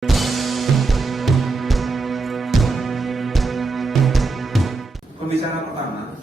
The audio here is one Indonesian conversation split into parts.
Pembicaraan pertama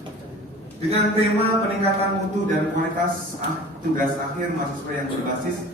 dengan tema peningkatan mutu dan kualitas tugas akhir mahasiswa yang berbasis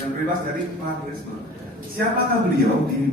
dan bebas dari plagiarisme. Siapakah beliau di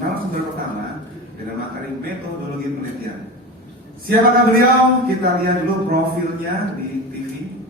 narasumber pertama dengan materi metodologi penelitian? Siapakah beliau? Kita lihat dulu profilnya di TV.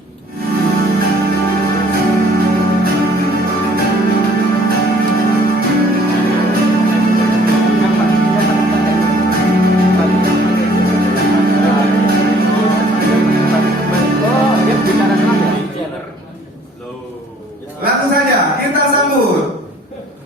Langsung saja kita sambut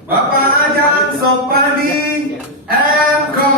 Bapak Ajang Sopandi MKo.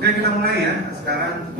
Oke, kita mulai ya. Sekarang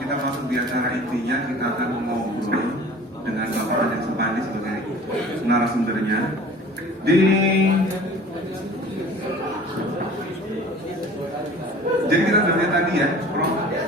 kita masuk di acara intinya. Kita akan ngobrol dengan Bapak Ajang Sopandi sebagai narasumbernya. Jadi kita sudah lihat tadi ya,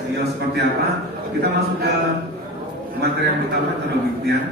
beliau seperti apa. Kita masuk ke materi yang pertama, metodologi penelitian.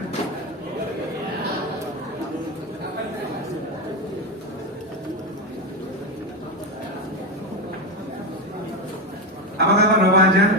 Apa kabar Bapak Ajang?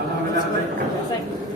Alhamdulillah baik.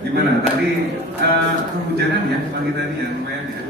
Gimana? Tadi kehujanan ya pagi tadi ya, lumayan ya.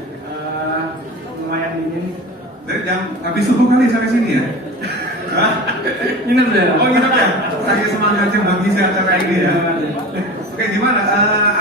Lumayan dingin. Dari jam habis subuh kali sampai sini ya. Nginep deh. Oh gitu ya. Saya semangatnya mengisi acara ini ya. Oke, gimana?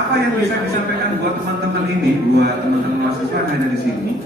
Apa yang bisa disampaikan buat teman-teman ini, buat teman-teman mahasiswa yang ada di sini,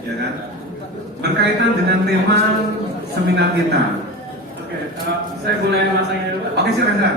ya kan? Berkaitan dengan tema seminar kita. Oke, saya boleh masangnya dulu. Oke, silakan.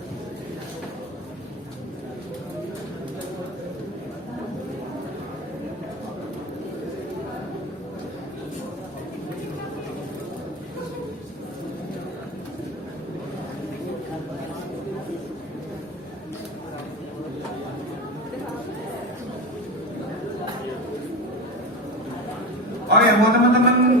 Oh ya, buat teman-teman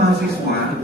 mahasiswa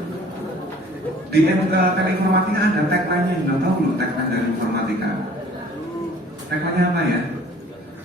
di Teleinformatika ada tagline-nya, sudah tahu belum tagline dari informatika? Tagline-nya apa ya?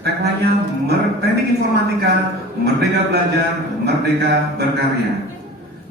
Tagline-nya Teknik Informatika, Merdeka Belajar, Merdeka Berkarya.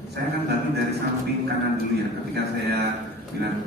Saya akan bagi dari samping kanan dulu ya, ketika saya bilang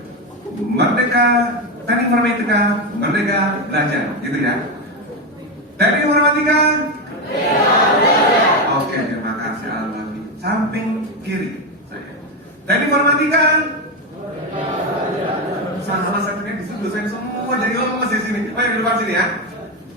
Merdeka Teknik Informatika, Merdeka Belajar, gitu ya. Teknik Informatika. Oke, terima kasih Alwi. Samping kiri saya. Teknik Informatika. Salah satunya di situ saya semua jadi lemes di sini. Oh ya, di depan sini ya.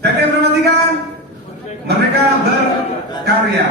Teknik Informatika. Mereka berkarya.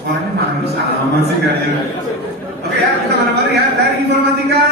Suaranya malu sama sih kayaknya. Oke ya, kita bareng-bareng ya. Teknik Informatika.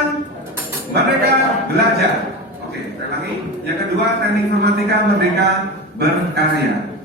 Mereka belajar. Oke, kita lagi. Yang kedua, Teknik Informatika Merdeka Berkarya.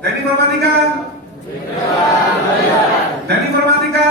Teknik Informatika. Teknik Informatika.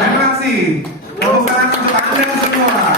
Terima kasih. Tepuk tangan untuk Anda semua.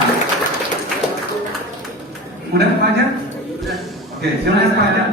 Udah Pak Ajang? Udah. Oke, silakan Pak Ajang.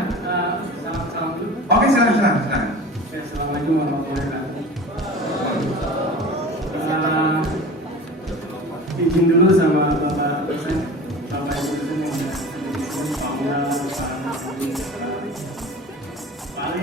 Salam dulu. Oke, silakan. Oke, assalamualaikum warahmatullahi wabarakatuh. Izin dulu sama Bapak dosen, Bapak Ibu dosen yang ada di sini, Pak Ula, Pak Nasi, Pak Ali,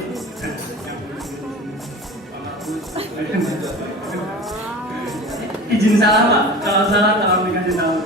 izin salah Pak, kalau salah tolong dikasih tahu.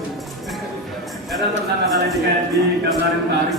Karena pertama kali dikabarin Pak Arif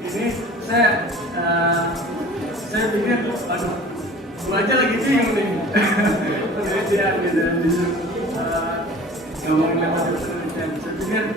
ini saya pikir, aduh, gua aja lagi bingung nih. Penelitian gitu, disuruh ngomongin metode penelitian. Saya pikir,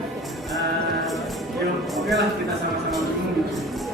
yuk oke lah kita sama-sama bingung.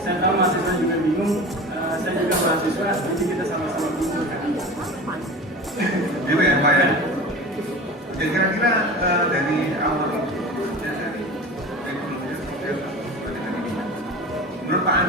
Saya tahu mahasiswa juga bingung, saya juga mahasiswa, jadi kita sama-sama bingung kan. Gitu ya Pak ya. Ya kira-kira dari awal ya, dari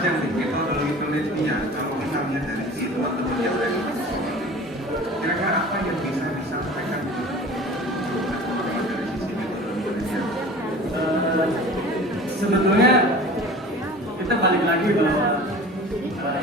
aja nih metodologi penelitian kalau kita lihat dari sisi teman-teman yang dari kira-kira apa yang bisa disampaikan dari sisi metodologi penelitian? Sebetulnya kita balik lagi bahwa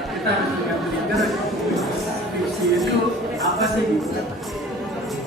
kita harus berpikir skripsi itu apa sih gitu.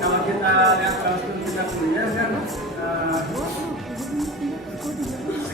Kalau kita lihat kalau kita kuliah kan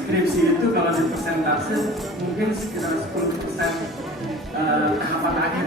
skripsi itu kalau di persentase mungkin sekitar 10% tahapan akhir.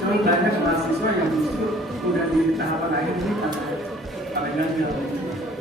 Cuma banyak mahasiswa yang justru udah di tahapan akhir ini pada gagal.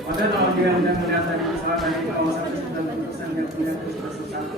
Padahal kalau dia udah melihat dari misalnya tadi kalau sampai 90% yang punya semester 1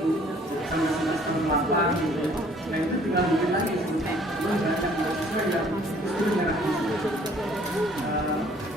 sampai semester 8 gitu, nah itu tinggal bikin lagi sebetulnya. Cuma banyak mahasiswa yang justru menyerah di situ.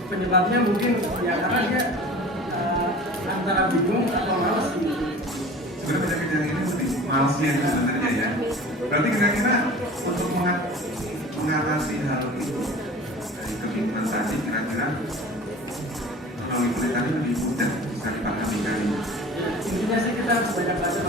Penyebabnya mungkin ya karena dia antara bingung atau malas gitu. Sebenarnya penyakit yang ini lebih malesnya itu sebenarnya ya. Berarti kira-kira untuk mengatasi hal itu dari kebingungan tadi kira-kira melalui penelitian ini lebih mudah bisa dipahami kali. Intinya sih kita harus banyak belajar.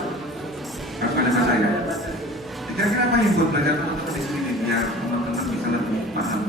Harus ada masa ya. Kira-kira apa yang buat belajar teman-teman di sini biar teman-teman bisa lebih paham?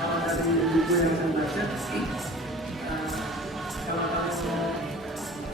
Kalau dari buku yang saya baca, kalau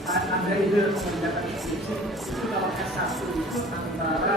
ada ide mengerjakan skripsi itu kalau S1 itu antara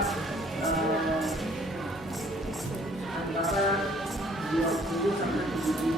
20 sampai 70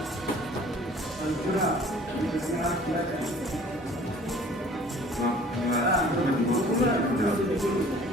jurnal jurnal belajar.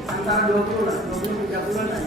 Antara 20 lah, 20-30 lah.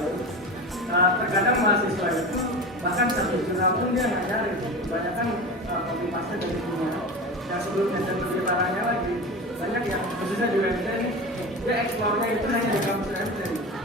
Terkadang mahasiswa itu bahkan satu jurnal pun dia ngajarin. Kebanyakan copy paste dari dunia. Yang sebelumnya dan lebih parahnya lagi banyak yang khususnya di UMT ini dia eksplornya itu hanya di kampus UMT.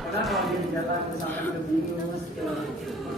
Padahal kalau dia di jalan misalkan ke Binus, ke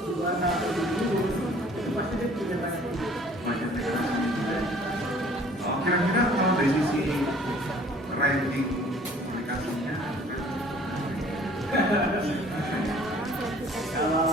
Juwana atau di Binus, itu pasti dia punya banyak. Oh, kira-kira kalau dari sisi ranking publikasinya Kalau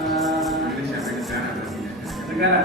Indonesia negara negara,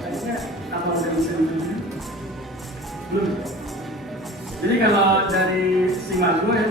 kayaknya apa udah bisa ditunjuk? Belum. Jadi kalau dari Simago ya,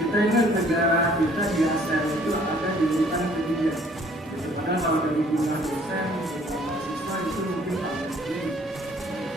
kita ingat negara kita di ASEAN itu ada di urutan ketiga. Padahal kalau dari jumlah dosen, jumlah mahasiswa itu mungkin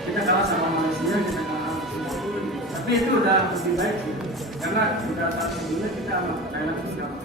kita kalah sama Malaysia, kita kalah sama Singapura. Tapi itu udah lebih baik sih, karena beberapa tahun sebelumnya kita sama Thailand itu kalah.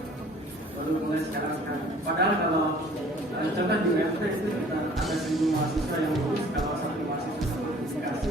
Baru mulai sekarang. Padahal kalau contoh di UMT itu kita ada 1.000 mahasiswa yang lulus, kalau satu mahasiswa sertifikasi.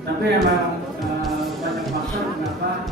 Tapi emang banyak faktor kenapa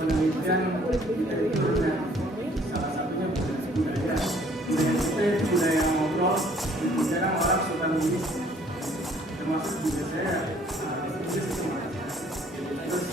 penelitian kita itu rendah. Salah satunya budaya. Budaya kita itu budaya ngobrol. Jarang orang suka nulis. Termasuk juga saya nulis itu mas. Terus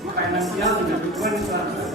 finansial juga dukungan itu harus ada.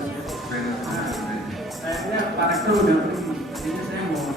Kayaknya Pak Rektor udah pergi. Jadi saya mau.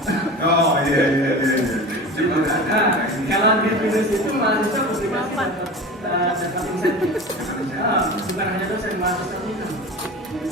Oh iya. Kalau di Binus itu mahasiswa publikasi dapat insentif. Bukan hanya dosen, mahasiswa juga.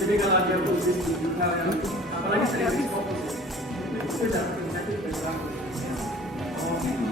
Jadi kalau dia publis di jurnal yang apalagi saya fokus itu dapat insentif dari kampus.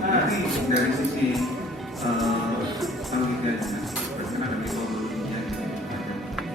Berarti dari sisi penelitiannya, berarti ada metodologinya.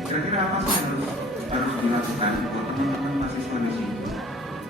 Kira-kira apa sih yang harus dilakukan buat teman-teman mahasiswa di sini?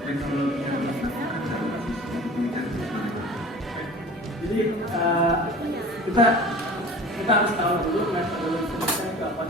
Metodologinya harus dilakukan dalam sisi penelitian itu sebenarnya. Jadi kita harus tahu dulu metodologi penelitian itu apa.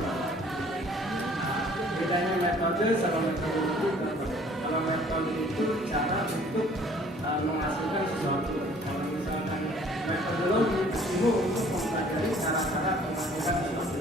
Bedanya metode sama metodologi itu apa? Kalau metode itu cara untuk menghasilkan sesuatu. Kalau misalkan metodologi itu untuk mempelajari cara-cara menghasilkan sesuatu.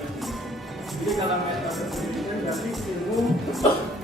Jadi kalau metode penelitian berarti ilmu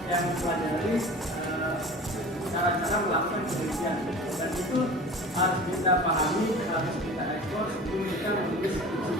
yang mempelajari cara-cara melakukan penelitian, dan itu harus kita pahami, harus kita ekspor sebelum kita menulis skripsi.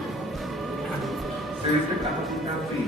Skripsi atau skripsi?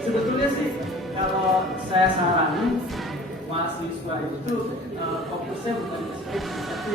Sebetulnya sih kalau saya saranin mahasiswa itu fokusnya bukan ke skripsi tapi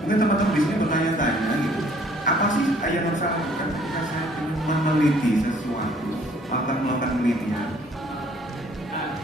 mungkin teman-teman di sini bertanya-tanya gitu, apa sih yang harus saya lakukan ketika saya ingin meneliti sesuatu atau melakukan penelitian?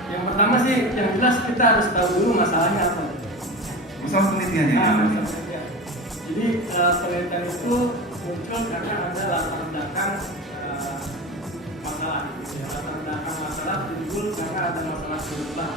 Yang pertama sih yang jelas kita harus tahu dulu masalahnya apa. Masalah penelitiannya. Jadi penelitian itu muncul karena ada latar belakang masalah, gitu ya. Latar belakang masalah timbul karena ada masalah kehidupan.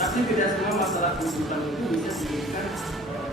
Tapi tidak semua masalah kehidupan itu bisa dijadikan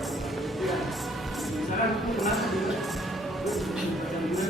penelitian. Misalkan kenapa dulu?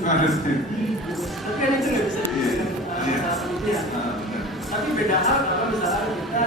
Tapi kan itu nggak bisa dijadikan masalah penelitian. Tapi beda hal kalau misalnya kita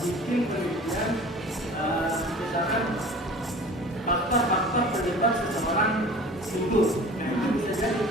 bikin penelitian, misalkan faktor-faktor penyebab seseorang sembuh. Nah itu bisa jadi.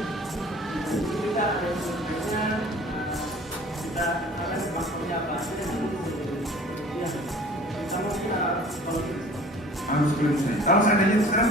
Jadi kita ada sebetulnya kita akan faktornya apa aja dan itu bisa jadi. Ya, sama kita kalau harus tulis. Kalau seandainya sekarang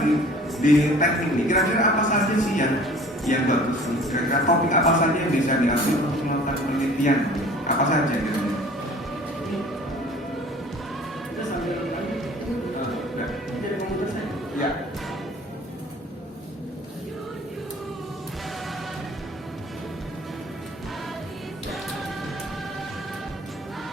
di teknik ini, kira-kira apa saja sih yang bagus? Kira-kira topik apa saja yang bisa diambil untuk melakukan penelitian? Apa saja kira-kira? kita sambil lagi. Jadi komputer saya. Ya.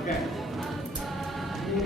Oke. Ini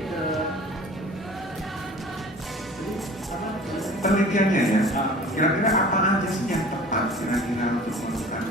Penelitiannya ya, kira-kira apa aja sih yang tepat kira-kira untuk melakukan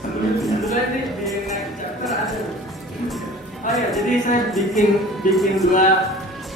penelitian? sebetulnya ini di next chapter ada. Oh ya, jadi saya bikin dua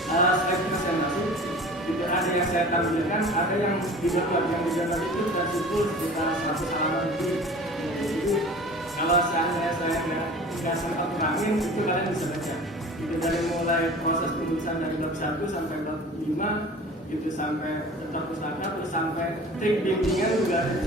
slide presentasi. Tidak ada yang saya tampilkan, ada yang dibuat yang dibuat itu versi itu sekitar 100 halaman lebih. Jadi kalau seandainya saya nggak sempat kurangin, itu kalian bisa baca. Itu dari mulai proses penulisan dari bab 1 sampai bab 5, itu sampai tetap pustaka, terus sampai trik bimbingan juga ada.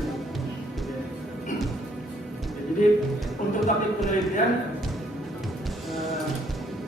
Jadi untuk topik penelitian,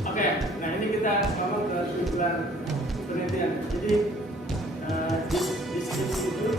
oke, nah ini kita ngomong ke tujuan penelitian. Jadi di situ,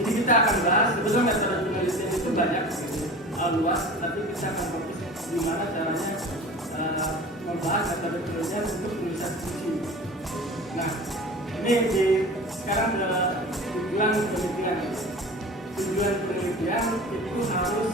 jadi kita akan bahas sebetulnya metode penelitian itu banyak, luas, tapi kita akan fokus gimana caranya membahas metode penelitian untuk penulisan skripsi. Nah, ini sekarang tujuan penelitian. Tujuan penelitian itu harus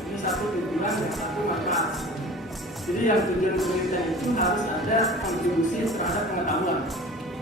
ini satu tujuan dan satu manfaat. Jadi yang tujuan penelitian itu harus ada kontribusi terhadap pengetahuan.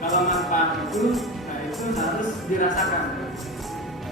Kalau manfaat itu, nah itu harus dirasakan.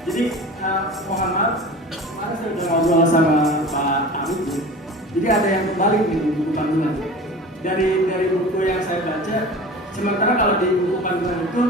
Jadi mohon maaf, kemarin saya sudah ngobrol sama Pak Arif. Jadi ada yang kebalik nih di buku panduan. Dari buku yang saya baca, sementara kalau di buku panduan itu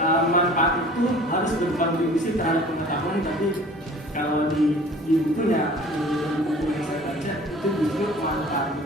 manfaat itu harus berkontribusi terhadap pengetahuan, tapi kalau di bukunya, di buku yang saya baca itu justru manfaat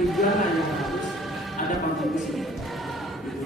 tujuannya yang harus ada kontribusi.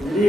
Jadi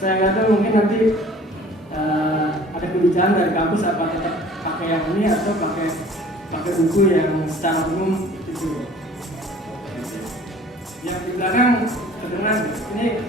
saya nggak tahu, mungkin nanti ada kebijakan dari kampus apa tetap pakai yang ini atau pakai buku yang secara umum itu. Yang di belakang kedengeran ini.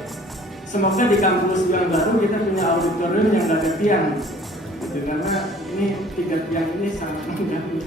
Semoga di kampus yang baru kita punya auditorium yang nggak ada tiang, gitu, karena ini 3 tiang ini sangat mengganggu.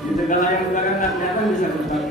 Gitu, kalau yang belakang nggak kelihatan bisa berubah.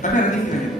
Tapi ada tiga ya,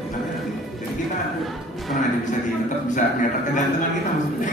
jadi kita kurang aja bisa tetap bisa kelihatan kegantungan kita maksudnya.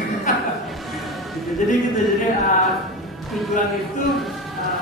Gitu, jadi tujuan itu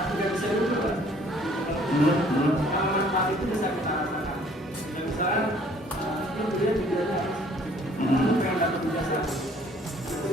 tidak bisa diukur. Kalau manfaat itu bisa kita rasakan. Dan misalnya ini dia tujuannya pengen dapat ijazah,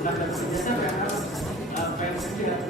dapat ijazah pengen kerja.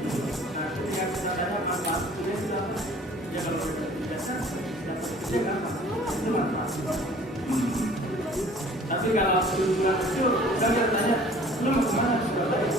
Nah, ketika kita tanya manfaat kerja itu apa? Ya kalau dapat ijazah, dapat kerja nggak apa? Itu manfaat. Tapi kalau tujuan itu, kita nggak tanya, lu mau kemana? Surabaya.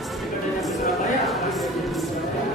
Ketika dia nyampe Surabaya, apa yang dia jadi di Surabaya?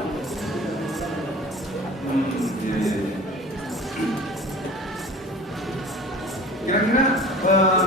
Kira-kira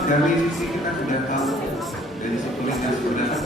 dari sisi kita sudah tahu dari sekolah sudah kan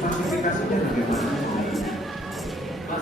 klasifikasinya bagaimana?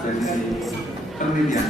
Dari sisi penelitian.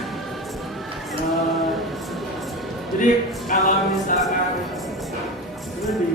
Jadi kalau misalkan itu di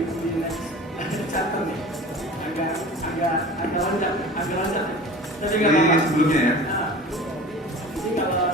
next chapter nih agak loncat. Tapi kalau sebelumnya ya. Jadi kalau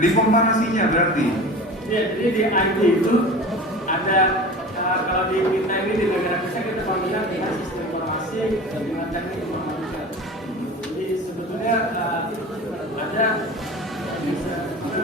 di komparasinya berarti. Ya, jadi di IT itu ada kalau di kita ini di negara kita panggilnya dengan sistem informasi dan dengan teknik informatika. Jadi sebetulnya ada bisa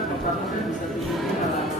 bisa dibikin halaman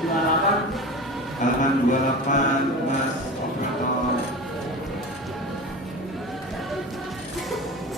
2 halaman halaman 28 Mas Operator.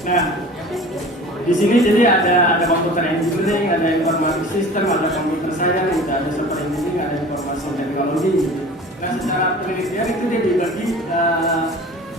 Nah, di sini jadi ada komputer engineering, ada informasi sistem, ada computer science, ada software engineering, ada informasi teknologi. Nah, secara penelitian itu dia dibagi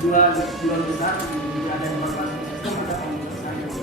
dua besar, jadi ada informasi sistem, ada computer science.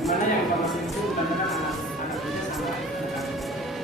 Dimana yang informasi itu dikatakan anak kerja sama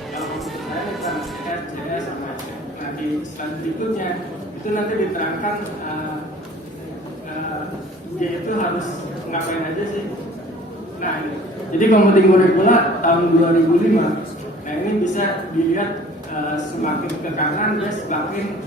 kalau computer science itu anak CS sama. Nah, di slide berikutnya itu nanti diterangkan dia itu harus ngapain aja sih. Nah, jadi computing curricula tahun 2005. Nah, ini bisa dilihat semakin ke kanan dia semakin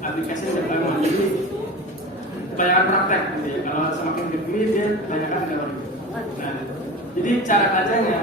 aplikasi berkembang. Jadi kebanyakan praktek gitu ya. Kalau semakin ke kiri dia kebanyakan teori. Nah, jadi cara bacanya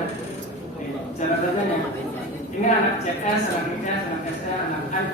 ini anak CS, anak IPS, anak SE, anak IT.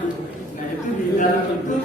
Nah, itu di dalam itu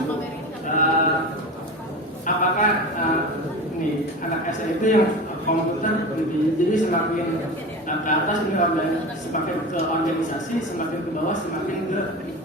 apakah ini anak SE itu yang komputer gitu. Jadi semakin ke atas ini semakin ke organisasi, semakin ke bawah semakin ke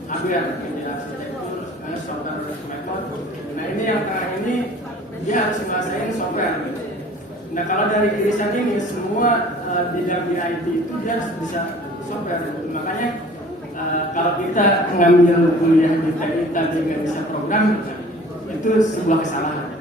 hardware gitu ya, arsitektur, software method. Nah, ini yang tengah ini dia harus menguasai software gitu. Nah, kalau dari irisan ini semua bidang di IT itu dia harus bisa software gitu. Makanya kalau kita ngambil kuliah di TI tapi nggak bisa program itu sebuah kesalahan.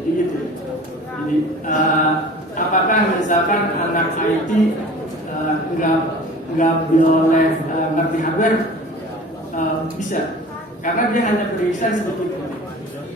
Jadi gitu. Jadi apakah misalkan anak IT nggak boleh ngerti hardware? Bisa, karena dia hanya beririsan sedikit.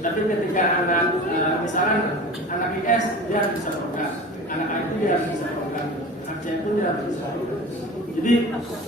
Tapi ketika anak misalkan anak IS dia harus bisa program, anak IT dia harus bisa program, anak CIP dia harus bisa program. Jadi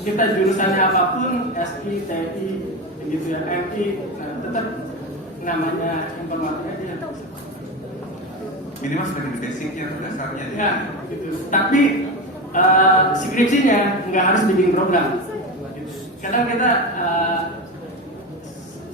kita jurusannya apapun, SI, TI, gitu ya, MI, tetap namanya informatika dia harus bisa. Minimal sebagai basicnya, dasarnya. Ya, gitu. Tapi skripsinya nggak harus bikin program. Kadang kita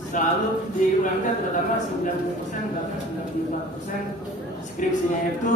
selalu di UMT terutama 90% bahkan 94% skripsinya itu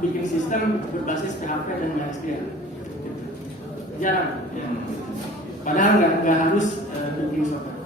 bikin sistem berbasis PHP dan MySQL. Jarang. Ya. Padahal nggak harus bikin software.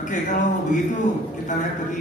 Oke, kalau begitu kita lihat tadi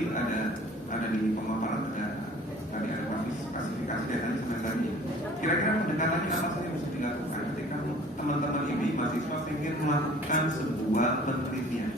ada di pemaparan tadi ada klasifikasi datanya sampai tadi. Kira-kira pendekatannya apa saja yang bisa dilakukan ketika teman-teman ini mahasiswa ingin melakukan sebuah penelitian?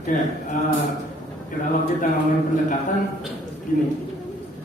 Oke, kalau kita ngomongin pendekatan gini.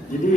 Jadi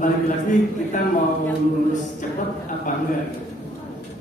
balik lagi kita mau lulus cepat apa enggak?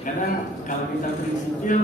Kadang kalau kita prinsipil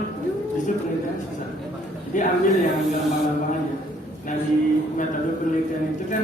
justru penelitian susah. Jadi ambil yang gampang-gampang aja. Nah, di metode penelitian itu kan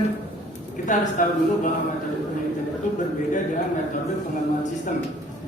kita harus tahu dulu bahwa metode penelitian itu berbeda dengan metode pengembangan sistem.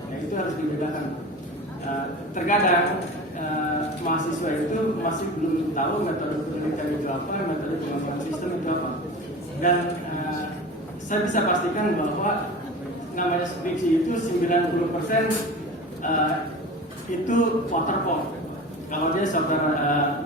Nah, itu harus dibedakan. Terkadang mahasiswa itu masih belum tahu metode penelitian itu apa, metode pengembangan sistem itu apa. Dan saya bisa pastikan bahwa namanya skripsi itu 90% itu waterfall. Kalau dia software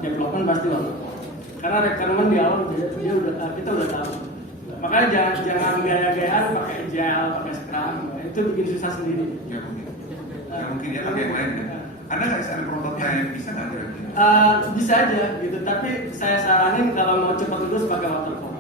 development pasti waterfall. Karena requirement di awal kita udah tahu. Makanya jangan gaya-gayaan pakai agile, pakai scrum, itu bikin susah sendiri. Ya mungkin. Ya mungkin ya pakai yang lain ya. Ada nggak ada prototype bisa nggak kira-kira? Bisa aja gitu. Tapi saya saranin kalau mau cepat lulus pakai waterfall.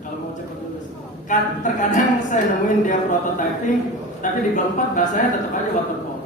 Kalau mau cepat lulus. Terkadang saya nemuin dia prototyping, tapi di bab 4 bahasanya tetap aja waterfall.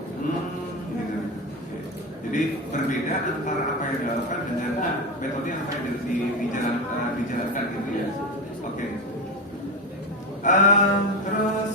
Gitu. Jadi berbeda antara apa yang dilakukan dengan metode yang apa yang dijalankan gitu ya. Oke. Terus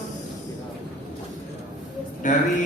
dari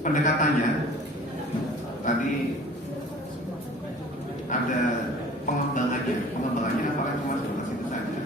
pendekatannya tadi ada pengembangannya apakah cuma sebatas itu saja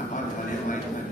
atau ada hal yang lain saja?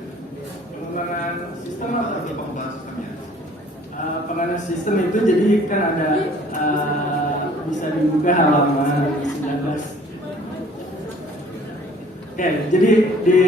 Pengembangan sistem apa? Pengembangan sistemnya. Pengembangan sistem itu jadi kan ada bisa dibuka halaman 19. Oke, jadi di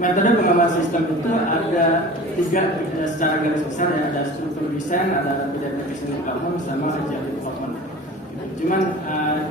metode pengembangan sistem itu ada 3 secara garis besar ya, ada struktur desain, ada rapid application development, sama agile development. Cuman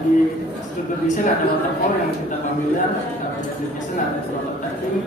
di struktur desain ada waterfall yang kita familiar, rapid application ada prototyping,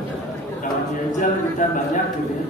kalau di Agile kita banyak gitu ya,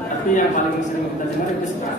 tapi yang paling sering kita dengar itu Scrum.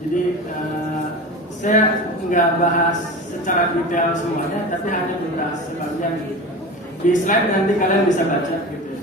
Jadi saya nggak bahas secara detail semuanya, tapi hanya membahas sebagian gitu. Di slide nanti kalian bisa baca gitu.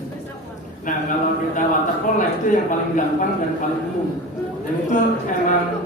Nah kalau kita waterfall, nah itu yang paling gampang dan paling umum. Dan itu emang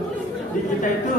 di kita itu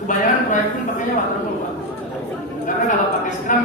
kebanyakan proyek pun pakainya waterfall, Pak. Karena kalau pakai Scrum,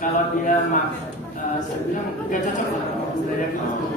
kalau dia saya bilang nggak cocok lah sama budaya gitu.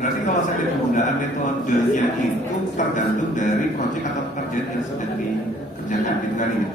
Berarti kalau saya lihat penggunaan metodenya itu tergantung dari proyek atau pekerjaan yang sedang dikerjakan gitu kali ya.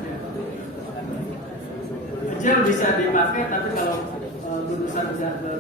Agile bisa dipakai, tapi kalau urusan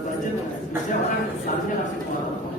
budget bisa orang langsungnya langsung ke waterfall.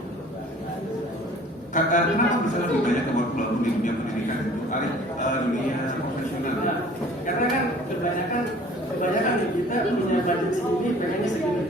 Kenapa bisa lebih banyak ke workflow di dunia pendidikan itu kali dunia profesional? Nah, karena kan kebanyakan nih kita punya budget segini, pengennya segini.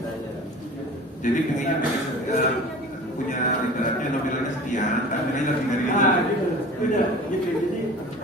Jadi pengennya punya ibaratnya nominalnya sekian, tapi nilainya lebih dari itu. Gitu, udah gitu. Jadi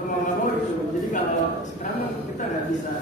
mau nggak mau gitu. Jadi kalau sekarang kita nggak bisa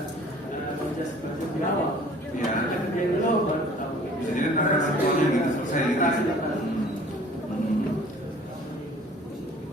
adjust budget di awal. Iya. Kita kerjain dulu baru tahu. Bisa jadi karena resikonya gitu selesai gitu.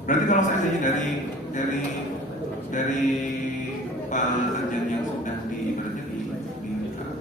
Berarti kalau seandainya dari Pak Ajeng yang sudah di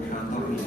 kantor nih,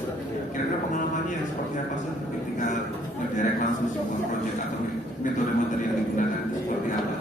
kira-kira pengalamannya yang seperti apa sih ketika mendirect langsung sebuah proyek atau metode-metode yang digunakan seperti apa?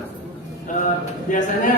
Biasanya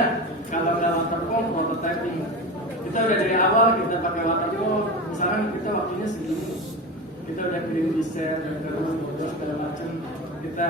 kalau nggak waterfall, prototyping. Kita udah dari awal kita pakai waterfall, misalkan kita waktunya segini, kita udah kirim desain dan terus segala macam. Kita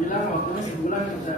bilang waktunya sebulan kita,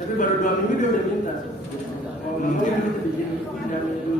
tapi baru 2 minggu dia udah minta. Mau nggak mau kita bikin 3 minggu.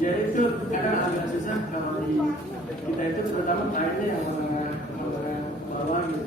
Ya itu kadang agak susah kalau di kita itu terutama kliennya yang bawah gitu.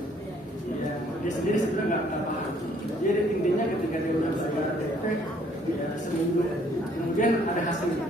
Ya, dia sendiri sebenarnya nggak paham. Jadi intinya ketika dia udah belajar DP, ya seminggu kemudian ada hasilnya.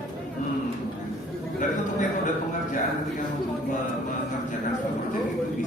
Dari untuk metode pengerjaan ketika mengerjakan sebuah proyek itu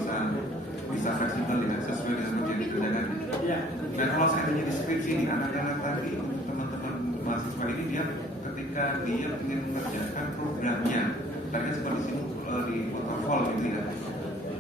bisa fleksibel ya, sesuai dengan proyek yang dikerjakan. Iya. Dan kalau saya tanya di skripsi ini, anak-anak tadi teman-teman mahasiswa ini dia ketika dia ingin mengerjakan programnya, tadi seperti sini di waterfall gitu ya.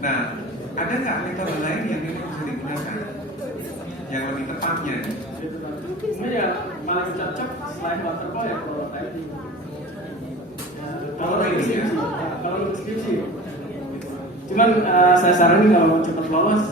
Nah, ada nggak metode lain yang ini bisa digunakan yang lebih tepatnya? Ini ya paling cocok selain waterfall ya prototyping. Kalau untuk skripsi, cuman saya saranin kalau mau cepat lolos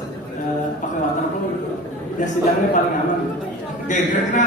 pakai waterfall, udah sidangnya paling aman. Oke, kira-kira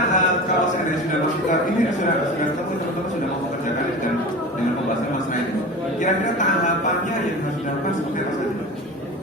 kalau saya sudah masuk ke ini sudah teman-teman sudah mau mengerjakan dan dengan pembahasan masalah ini. Kira-kira tahapannya yang harus dilakukan seperti apa saja?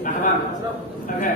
Tahapan, oke.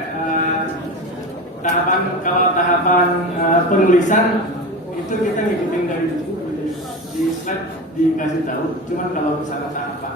Tahapan penulisan itu kita ngikutin dari buku, di slide dikasih tahu. Cuman kalau misalnya tahapan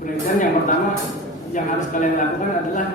penelitian yang pertama yang harus kalian lakukan adalah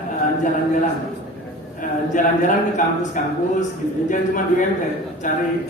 jalan-jalan ke kampus-kampus gitu. Jangan cuma di UMT, cari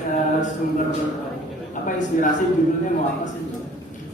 sumber inspirasi, judulnya mau apa sih?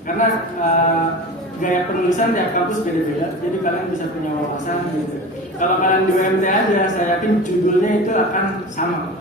Karena gaya penulisan tiap kampus beda-beda, jadi kalian bisa punya wawasan gitu. Kalau kalian di UMT aja, saya yakin judulnya itu akan sama.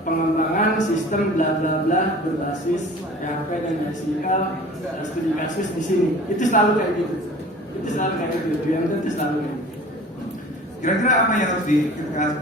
Pengembangan sistem bla bla bla berbasis PHP dan SQL, studi kasus di sini. Itu selalu kayak gitu. Di UMT itu selalu kayak gitu. Kira-kira apa yang harus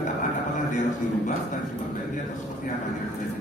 apakah dia harus dirubah dan juga dia atau seperti apa yang terjadi?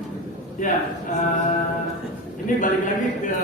Ya, ini balik lagi ke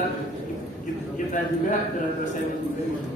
kita juga, ke dosennya juga gitu.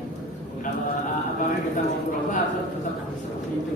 Kalau apakah kita mau berubah atau tetap seperti itu.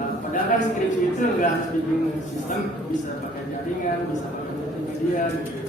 Padahal kan skripsi itu nggak harus bikin sistem, bisa pakai jaringan, bisa pakai multimedia gitu.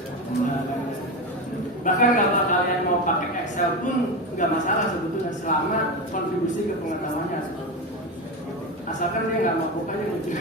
Bahkan kalau kalian mau pakai Excel pun nggak masalah sebetulnya, selama kontribusi ke pengetahuannya. Asalkan dia nggak mabuk aja lucu.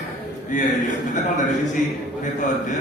Iya. Sebenarnya kalau dari sisi metode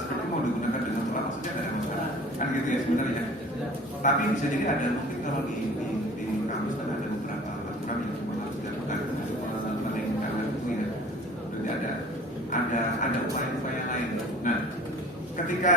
seperti mau digunakan dengan tepat maksudnya ada masalah. Kan gitu ya sebenarnya. Tapi bisa jadi ada mungkin kalau di kampus kan ada beberapa aturan yang cuma harus dilakukan meningkatkan itu ya. Jadi ada upaya-upaya lain. Nah, ketika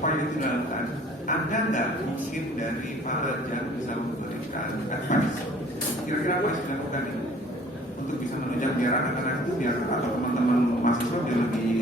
upaya itu dilakukan, ada nggak mungkin dari Pak Ajeng bisa memberikan advice? Kira-kira apa yang sudah dilakukan ini untuk bisa menunjang biar anak-anak itu biar atau teman-teman mahasiswa biar lebih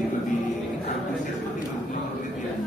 apresiasi lebih penelitian?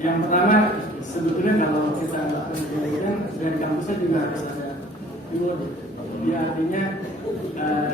Yang pertama sebetulnya kalau kita penelitian dari kampusnya juga harus ada reward. Ya artinya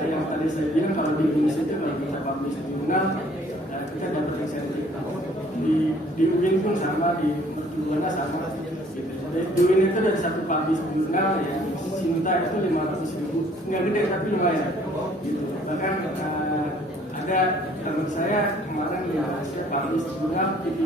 yang tadi saya bilang kalau di Indonesia itu kalau kita publish di jurnal kita dapat insentif. Di UIN pun sama, di Mercubuana sama. Gitu. Jadi di UIN itu dari satu publish jurnal ya Sinta itu 500.000, nggak gede tapi lumayan. Gitu. Bahkan ada teman saya kemarin yang saya publish jurnal P3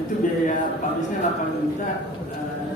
itu biaya publishnya 8 juta,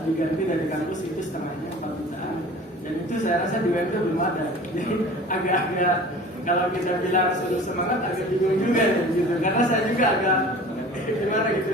diganti dari kampus itu setengahnya 4 jutaan. Dan itu saya rasa di UIN itu belum ada. Jadi agak-agak kalau kita bilang suruh semangat agak bingung juga ya, gitu. Karena saya juga agak gimana gitu.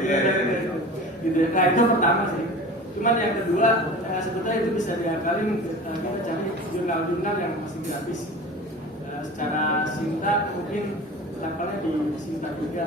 Gitu. Nah itu pertama sih. Cuman yang kedua sebetulnya itu bisa diakalin, kita cari jurnal-jurnal yang masih gratis. Secara Sinta mungkin levelnya di Sinta 3.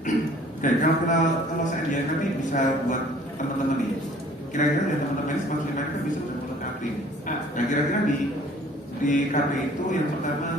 Oke, kalau saya lihat nih bisa buat teman-teman nih. Kira-kira dari teman-teman ini semakin mereka bisa berbuat KP. Nah, kira-kira di KP itu yang pertama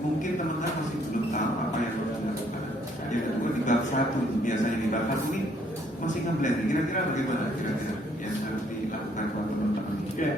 mungkin teman-teman masih belum tahu apa yang harus dilakukan. Yang kedua di bab 1 biasanya di bab 1 ini masih ngeblend. Kira-kira bagaimana kira-kira yang harus dilakukan buat teman-teman ini? Oke.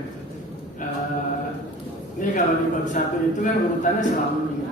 Ini kalau di bab 1 itu kan urutannya selalu ini.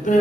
Itu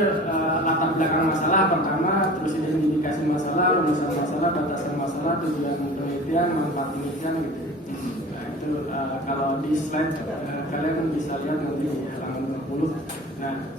latar belakang masalah pertama, terus identifikasi masalah, rumusan masalah, batasan masalah, tujuan penelitian, manfaat penelitian gitu. Nah itu kalau di slide kalian bisa lihat nanti di halaman 20. Nah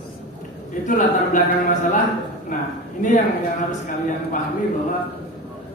itu latar belakang masalah. Nah ini yang harus kalian pahami bahwa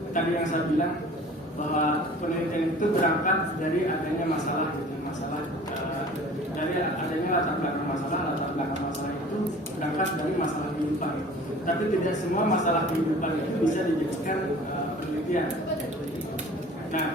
tadi yang saya bilang bahwa penelitian itu berangkat dari adanya masalah gitu. Dari adanya latar belakang masalah itu berangkat dari masalah kehidupan. Tapi tidak semua masalah kehidupan itu bisa dijadikan penelitian. Nah,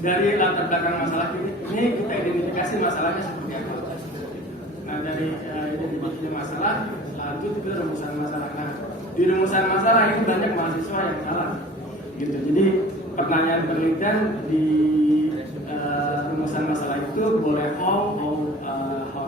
dari latar belakang masalah ini kita identifikasi masalahnya seperti apa. Nah, dari identifikasi masalah, lanjut ke rumusan masalah. Nah, di rumusan masalah ini banyak mahasiswa yang salah. Gitu. Jadi pertanyaan penelitian di rumusan masalah itu boleh how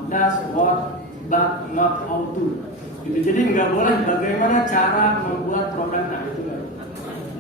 does, what, but, not, how to. Gitu. Jadi nggak boleh bagaimana cara membuat program, nah itu kan.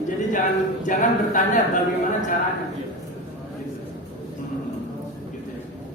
Jadi jangan bertanya bagaimana caranya. Gitu.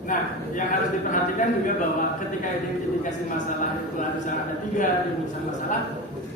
Nah, yang harus diperhatikan juga bahwa ketika identifikasi masalah itu harus ada 3 rumusan masalah,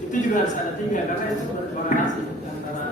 itu juga harus ada 3 karena itu berkorelasi antara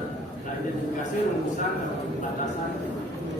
identifikasi, rumusan, dan batasan.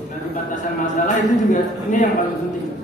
Nah, di batasan masalah itu juga ini yang paling penting.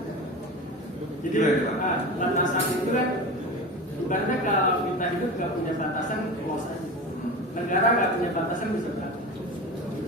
Jadi batasan itu kan ibaratnya kalau kita hidup nggak punya batasan, los aja. Negara nggak punya batasan bisa berapa.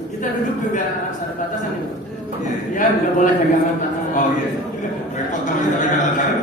Kita duduk juga harus ada batasan itu. Ya nggak boleh pegangan tangan. Oh iya. Repot kalau kita pegangan tangan.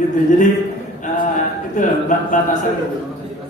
Gitu. Jadi itu batasan itu.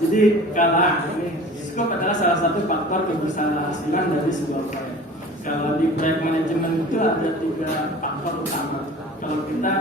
Jadi kalau ini skop adalah salah satu faktor keberhasilan dari sebuah proyek. Kalau di proyek manajemen itu ada 3 faktor utama. Kalau kita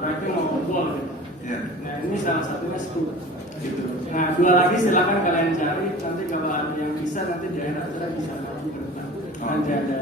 proyeknya mau goal gitu. Yeah. Nah ini salah satunya skop. Gitu. Nah 2 lagi silakan kalian cari. Nanti kalau ada yang bisa nanti di akhir acara bisa lagi ke depan. Nanti ada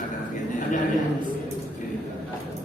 hadiahnya. Ada hadiahnya.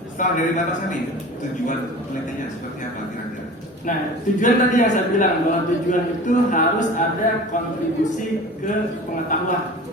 Setelah dari batasan nih, tujuan penelitiannya seperti apa kira-kira? Nah, tujuan tadi yang saya bilang bahwa tujuan itu harus ada kontribusi ke pengetahuan.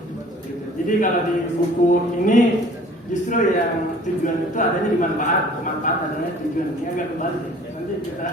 Gitu. Jadi kalau di buku ini justru yang tujuan itu adanya di manfaat adanya tujuan. Ini agak kebalik. Nanti kita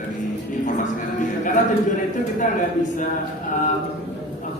dari informasinya lebih. Karena tujuan itu kita nggak bisa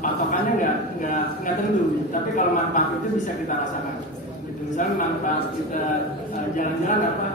patokannya nggak tentu. Tapi kalau manfaat itu bisa kita rasakan. Gitu. Misalnya manfaat kita jalan-jalan apa?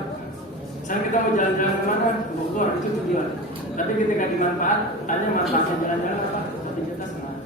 Misalnya kita mau jalan-jalan kemana? Ke Bogor, itu tujuan. Tapi ketika dimanfaat, tanya manfaatnya jalan-jalan apa? Tapi kita senang.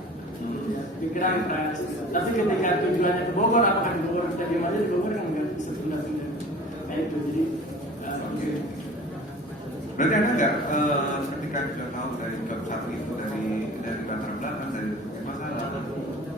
Pikiran tapi ketika tujuannya ke Bogor, apakah di Bogor kita diam aja di Bogor yang nggak bisa tunda-tunda. Nah itu jadi. Berarti ada nggak ketika kita tahu dari bab 1 itu dari latar belakang dari masalah,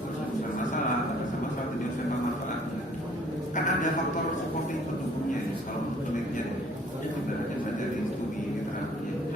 solusi masalah, masalah tujuan manfaat, kan ada faktor seperti pendukungnya ya, kalau untuk penelitian sebenarnya saja di studi gitu.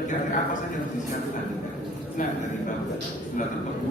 Kira-kira apa saja harus disiapkan? Nah dari bab 2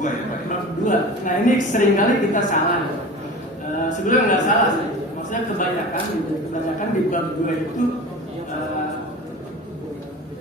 ya Pak. Bab 2. Nah ini seringkali kita salah. Sebenarnya nggak salah sih. Maksudnya maksudnya kebanyakan di bab 2 itu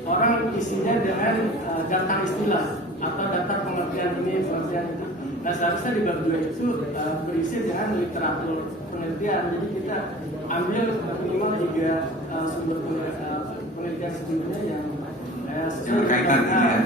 orang isinya dengan daftar istilah atau daftar pengertian ini, pengertian itu. Nah seharusnya di bab 2 itu berisi dengan literatur penelitian. Jadi kita ambil minimal 3 sumber penelitian sebelumnya yang berkaitan ya.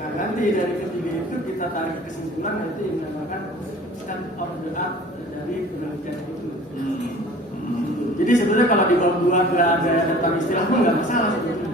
Nah nanti dari ketiga itu kita tarik kesimpulan, nanti yang dinamakan state of the art dari penelitian itu. Jadi sebetulnya kalau di bab 2 nggak ada daftar istilah pun nggak masalah sebetulnya.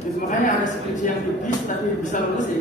Jadi makanya ada skripsi yang tipis tapi bisa lulus ya.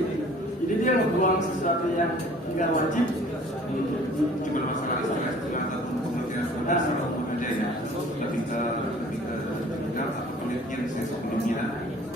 Jadi dia ngebuang sesuatu yang nggak wajib. Cuma masalah istilah atau penelitian aja ya. Lebih ke penelitian saya sebelumnya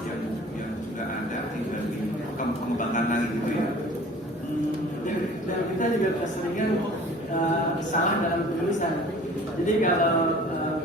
yang sudah ada tinggal di pengembangan lagi gitu ya. Dan kita juga keseringan salah dalam penulisan. Jadi kalau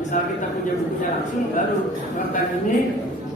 misalnya kita punya bukunya langsung, baru konten ini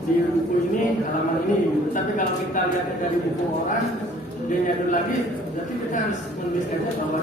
di buku ini halaman ini. Tapi kalau kita lihat dari buku orang, dia nyadar lagi, berarti kita harus menuliskannya bahwa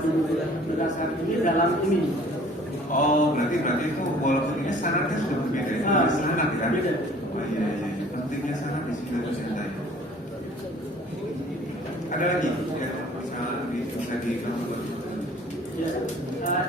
berdasarkan ini dalam ini. Oh, berarti itu walaupun ini syaratnya sudah berbeda ya? Syarat ya? Beda. Oh iya. Pentingnya syarat di situ saya. Ada lagi ya, misalnya bisa ya,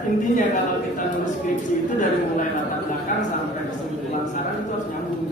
intinya kalau kita nulis skripsi itu dari mulai latar belakang sampai kesimpulan saran itu harus nyambung.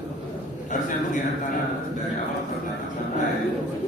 Harus nyambung ya antara dari awal ke belakang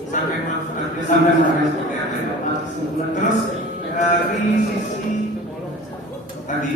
sampai manfaatnya sampai seperti apa ya. Terus di sisi tadi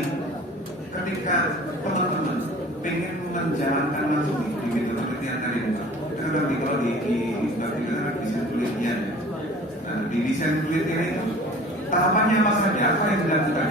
ketika teman-teman pengen menjalankan langsung di metode penelitian tadi, kalau di desain penelitian. Nah, di desain penelitian itu tahapannya apa saja? Apa yang dilakukan?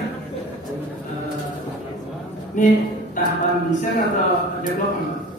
Ini tahapan desain atau development?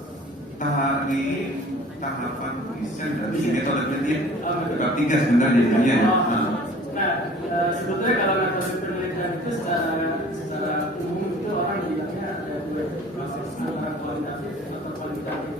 Tahapan desain dan metode penelitian. Bab 3 sebenarnya ya. Nah, sebetulnya kalau metode penelitian itu secara umum itu orang bilangnya ada 2 proses, antara kualitatif atau kuantitatif.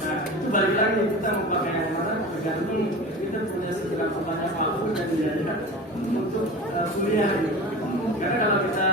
Nah, itu balik lagi kita mau pakai yang mana tergantung kita punya sekiranya banyak waktu dan biaya untuk kuliah gitu. Karena kalau kita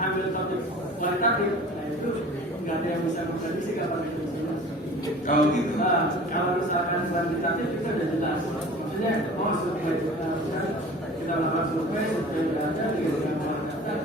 ambil topik kualitatif, nah itu nggak ada yang bisa memprediksi kapan itu lulus. Oh gitu. Nah, kalau misalkan kuantitatif itu udah jelas. Maksudnya, survei kita melakukan survei nggak ada dengan kualitatif.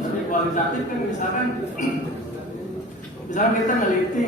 Tapi kualitatif kan misalkan kita neliti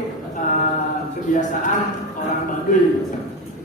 kebiasaan orang Baduy,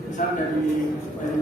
misalnya dari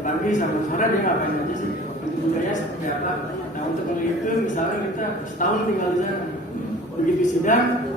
pagi sampai sore dia ngapain aja sih, bentuk budaya seperti apa. Nah untuk meneliti misalnya kita setahun tinggal di sana, begitu sidang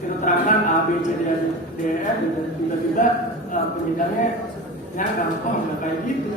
kita terangkan A, B, C, D, E, F, tiba-tiba penyidangnya gampang, nggak kayak gitu.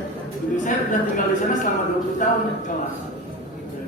Jadi saya sudah tinggal di sana selama 20 tahun kelas.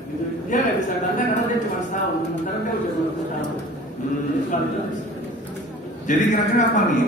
Gitu. Dia nggak bisa bangga karena dia cuma setahun, sementara dia udah 20 tahun. Jadi kira-kira apa nih?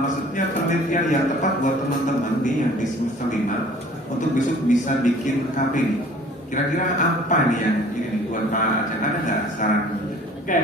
Maksudnya penelitian yang tepat buat teman-teman nih yang di semester 5 untuk besok bisa bikin KP nih. Kira-kira apa nih yang ini nih buat Pak Aceh? Ada nggak saran? Oke,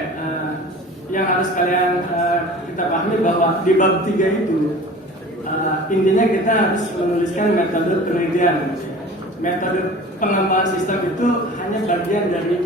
yang harus kalian kita pahami bahwa di bab 3 itu intinya kita harus menuliskan metode penelitian. Metode pengembangan sistem itu hanya bagian dari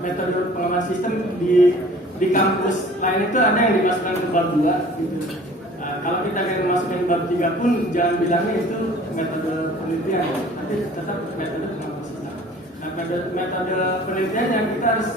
metode pengembangan sistem di kampus lain itu ada yang dimasukkan ke bab 2 gitu. Kalau kita ingin masukin bab 3 pun jangan bilangnya itu metode penelitian, tapi tetap metode pengembangan sistem. Nah, metode penelitiannya kita harus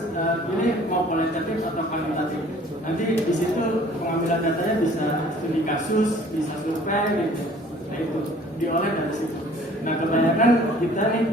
pilih mau kualitatif atau kuantitatif. Nanti di situ pengambilan datanya bisa studi kasus, bisa survei gitu. Nah itu diolah dari situ. Nah kebanyakan kita nih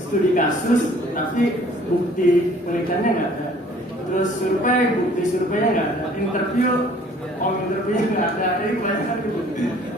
studi kasus tapi bukti penelitiannya nggak ada. Terus survei, bukti surveinya nggak ada. Interviewnya nggak ada. Jadi kebanyakan gitu.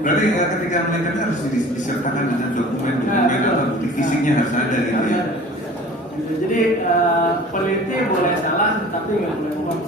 Berarti ketika menelitian harus disertakan dengan dokumen atau bukti fisiknya harus ada gitu ya. Jadi peneliti boleh salah tapi nggak boleh bohong.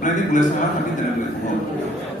Berarti boleh salah tapi tidak boleh bohong.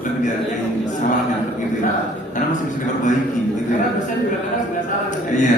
Lebih dari salahnya gitu ya. Karena masih bisa diperbaiki gitu ya. Karena dosen juga kadang nggak salah. Iya.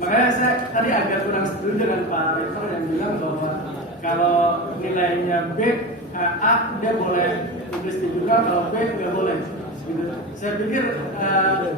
Makanya saya tadi agak kurang setuju dengan Pak Rektor yang bilang bahwa kalau nilainya B, A dia boleh tulis di jurnal, kalau B nggak boleh. Gitu. Saya pikir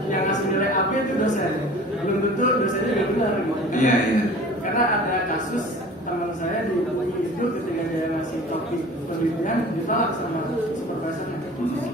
yang ngasih nilai AB itu dosen. belum tentu dosennya nggak benar gitu. Iya, iya. Karena ada kasus teman saya di UI itu ketika dia ngasih topik penelitian ditolak sama supervisornya.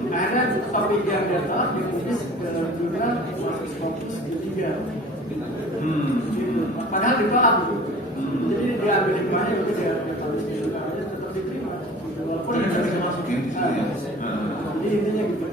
Akhirnya topik yang dia tolak ditulis ke jurnal Fokus ketiga. Gitu. Padahal ditolak gitu. Jadi dia ambil hikmahnya itu dia tulis di jurnal aja tetap diterima. Gitu. Walaupun Jadi ada bisa masukin di situ ya. jadi intinya gitu.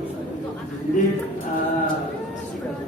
Jadi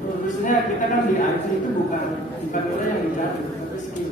bagusnya kita kan di IT itu bukan nilai yang dicari, tapi skill.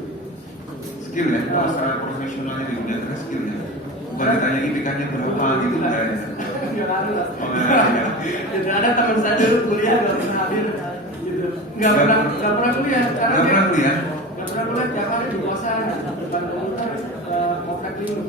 Skill ya, kalau secara profesionalnya di dunia kerja skill ya. Bukan ditanya IPK-nya berapa gitu enggak ya. Nggak ada lah. Oh, iya. Gitu, ada teman saya dulu kuliah nggak pernah hadir, gitu. Nggak pernah kuliah karena Nggak pernah kuliah? nggak pernah kuliah tiap hari di kosan depan komputer ngoprek dulu.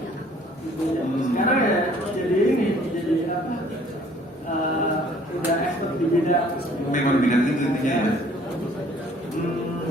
Gitu. Sekarang ya jadi ini, jadi apa? Udah expert di bidang. Memang bidang itu intinya ya.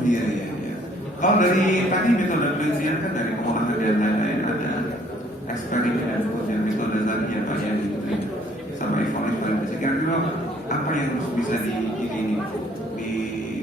Iya, iya, iya. Kalau dari tadi metode penelitian kan dari pengolahan dan lain-lain ada eksperimen dan kemudian metode tadi ya Pak ya gitu ya. Sama evaluasi. Kira-kira apa yang harus bisa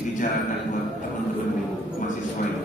dijalankan buat teman-teman nih mahasiswa itu?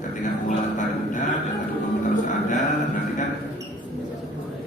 Ketika pengolahan tadi udah dan tadi harus ada, berarti kan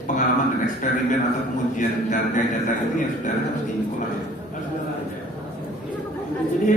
pengalaman dan eksperimen atau pengujian data itu yang sudah ada harus diolah ya. Jadi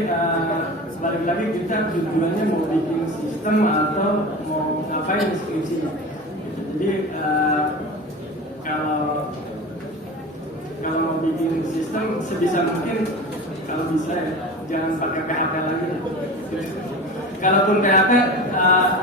balik lagi kita tujuannya mau bikin sistem atau mau ngapain skripsinya. Jadi kalau mau bikin sistem sebisa mungkin kalau bisa ya jangan pakai PHP lagi. Kalaupun PHP,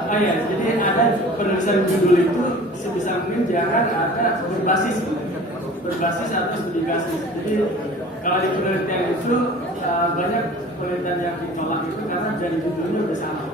ya jadi ada penulisan judul itu sebisa mungkin jangan ada berbasis atau studi kasus. Jadi kalau di penelitian itu banyak penelitian yang ditolak itu karena dari judulnya udah salah.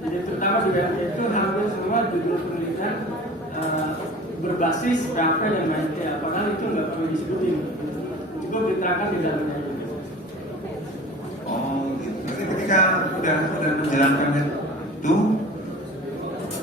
Jadi terutama di BMI itu hampir semua judul penelitian berbasis PHP dan MyTea, padahal itu nggak perlu disebutin, cukup diterangkan di dalamnya. Oh, gitu. Berarti ketika udah menjalankan itu,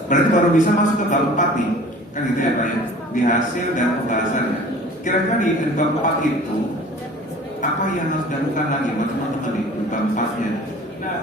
berarti baru bisa masuk ke bab 4 nih, kan gitu ya Pak ya? Di hasil dan pembahasannya. Kira-kira di bab 4 itu apa yang harus dilakukan lagi buat teman-teman nih di bab 4-nya? Nah,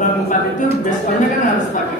bab 4 itu biasanya kan harus pakai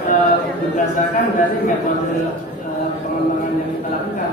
berdasarkan dari metode pengembangan yang kita lakukan.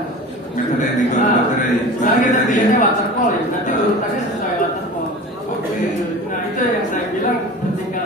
Metode yang digunakan Misalnya kita pilihnya waterfall ya, nanti urutannya sesuai waterfall. Oke. Nah itu yang saya bilang ketika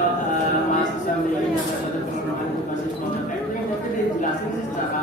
mahasiswa milih metode pengembangan berbasis product acting, tapi dijelasin sih secara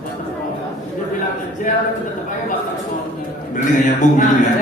waterfall. Dia bilang kerja, tapi tetap aja waterfall. Berarti nggak nyambung gitu ya?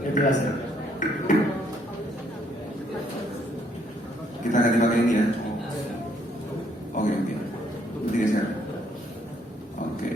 Ya jelas ya. Kita ganti pakai ini ya. Oke. Digeser. Oke.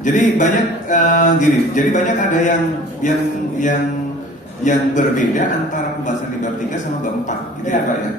Jadi banyak gini. Jadi banyak ada yang berbeda antara pembahasan di bab 3 sama bab 4 gitu ya Pak ya.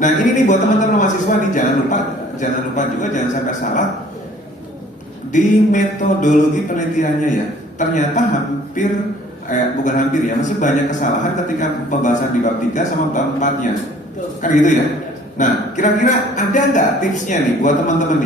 Nah ini nih buat teman-teman mahasiswa nih jangan lupa juga jangan sampai salah di metodologi penelitiannya ya. Ternyata bukan hampir ya, masih banyak kesalahan ketika pembahasan di bab 3 sama bab 4-nya. Kan gitu ya. Nah, kira-kira ada nggak tipsnya nih buat teman-teman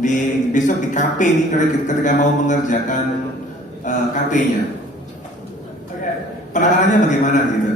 nih besok di KP nih ketika mau mengerjakan KP-nya? Penanganannya bagaimana gitu?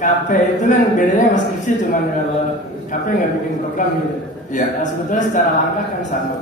KP itu kan bedanya sama skripsi cuma kalau KP nggak bikin program gitu. Iya. Sebetulnya secara langkah kan sama.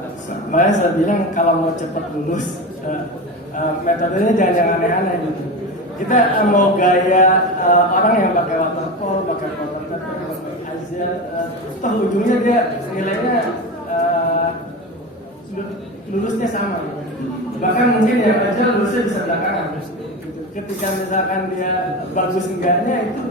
Makanya saya bilang kalau mau cepat lulus metodenya jangan yang aneh-aneh gitu. Kita mau gaya orang yang pakai waterfall, pakai prototype, pakai Agile, toh ujungnya dia nilainya lulusnya sama. Bahkan mungkin yang Agile lulusnya bisa belakangan. Ketika misalkan dia bagus enggaknya itu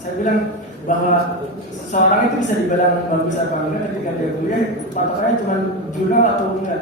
saya bilang bahwa seseorang itu bisa dibilang bagus apa enggak ketika dia kuliah patokannya cuma jurnal atau enggak.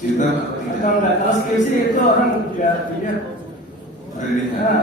Jurnal atau enggak. Kalau skripsi itu orang ya lihat. Nah,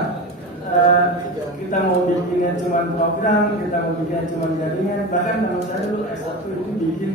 kita mau bikinnya cuma program, kita mau bikinnya cuma jaringan. Bahkan kalau saya dulu S1 itu bikin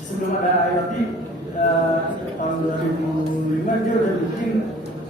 sebelum ada IoT tahun 2005 dia udah bikin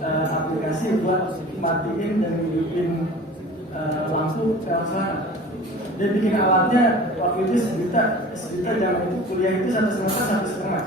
aplikasi buat matiin dan hidupin lampu ke arah Dia bikin alatnya waktu itu sejuta jam itu kuliah itu 1 semester 1,5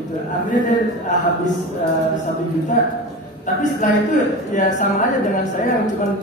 gitu. Artinya dia habis 1 juta. Tapi setelah itu ya sama aja dengan saya yang cuma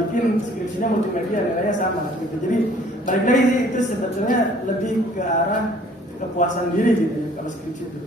bikin skripsinya multimedia, nilainya sama gitu. Jadi balik lagi sih itu sebetulnya lebih ke arah kepuasan diri gitu ya, kalau skripsi itu.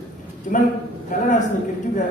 Cuman kalian harus mikir juga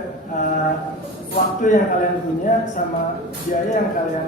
waktu yang kalian punya sama biaya yang kalian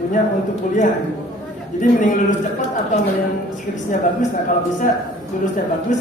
punya untuk kuliah gitu. Jadi mending lulus cepat atau mending skripsinya bagus. Nah kalau bisa lulusnya bagus,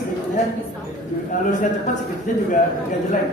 lulusnya cepat, skripsinya juga nggak jelek.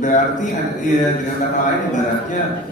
Berarti ya dengan kata lain ibaratnya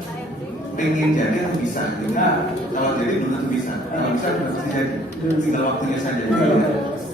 pengen jadi atau bisa gitu. Nah. Kalau jadi belum tentu bisa. Kalau bisa belum tentu jadi. Tinggal waktunya saja. Gitu.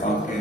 Oke.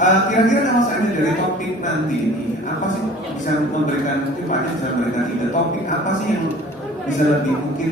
Kira-kira kalau saya dari topik nanti ini apa sih bisa memberikan, mungkin Pak bisa memberikan ide topik apa sih yang bisa lebih mungkin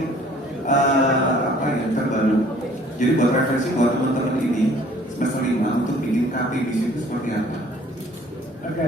terbaru. Jadi buat referensi buat teman-teman ini semester 5 untuk bikin KPBC itu seperti apa? Oke,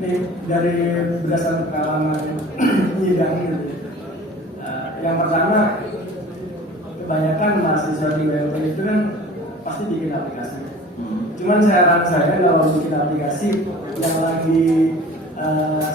ini dari berdasarkan pengalaman nyidang gitu. Yang pertama, kebanyakan mahasiswa di UMT itu kan pasti bikin aplikasi. Cuman saran saya kalau bikin aplikasi yang lagi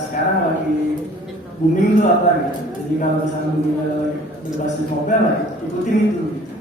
sekarang lagi booming itu apa gitu. Jadi kalau misalnya boomingnya berbasis mobile, ikutin itu. Gitu.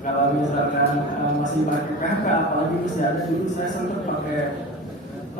Kalau misalkan masih pakai PHP, apalagi masih ada dulu saya sempat pakai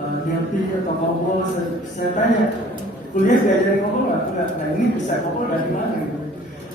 DLP atau COBOL, saya tanya kuliah diajarin COBOL nggak? Nah ini bisa COBOL dari mana gitu.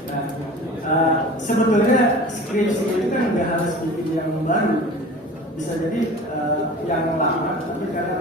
Nah sebetulnya skripsi itu kan nggak harus bikin yang baru, bisa jadi yang lama tapi karena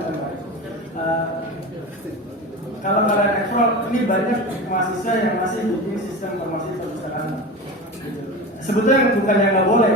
kalau kalian explore ini banyak mahasiswa yang masih bikin sistem informasi perpustakaan. Sebetulnya bukan yang nggak boleh,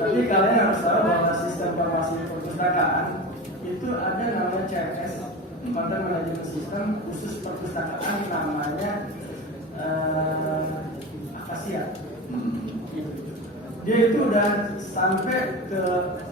tapi kalian harus tahu bahwa sistem informasi perpustakaan itu ada namanya CMS, Content Management System khusus perpustakaan, namanya Akasia. Dia itu udah sampai ke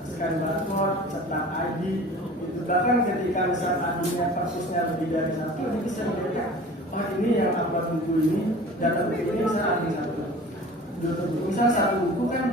scan barcode, cetak ID, gitu. Bahkan ketika misalnya ID-nya perpusnya lebih dari 1, dia bisa melihat, oh ini yang upload buku ini, data buku ini misalnya ada 1. Misalnya 1 buku kan,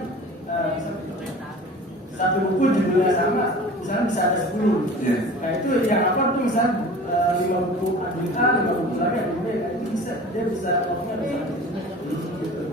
satu buku judulnya sama, misalnya bisa ada 10. Yeah. Nah itu yang apa tuh misalnya 5 buku admin A, 5 buku lagi admin B, nah itu bisa, dia bisa ngomongnya bisa.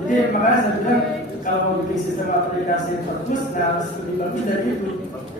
Jadi makanya saya bilang kalau mau bikin sistem aplikasi perpus, nah harus lebih bagus dari itu.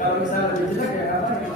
Kalau misalnya lebih jelek ya apa ya?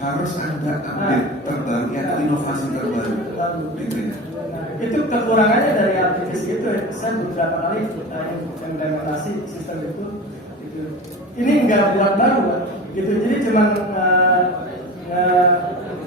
Harus ada update terbaru atau inovasi terbaru. Gitu ya. Nah, itu kekurangannya dari aplikasi itu ya. Saya beberapa kali implementasi sistem itu. Gitu. Ini nggak buat baru, Pak. Gitu. Jadi cuma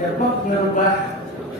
develop merubah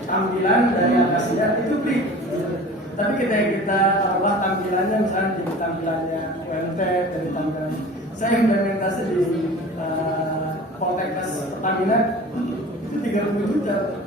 tampilan dari Akasia itu free. Gitu. Tapi ketika kita ubah tampilannya, misalnya jadi tampilannya UMT dari tampilan saya implementasi di Poltekkes Pertamina itu 30 juta,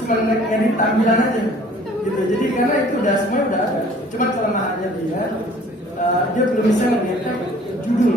cuma ngedit tampilan aja, gitu. Jadi karena itu udah semua udah ada, cuma kelemahannya dia belum bisa mendetek judul.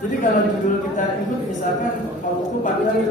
Jadi kalau judul kita ikut misalkan kalau buku panggilan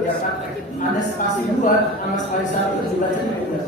ada spasi 2 sama spasi 1 dibacanya udah.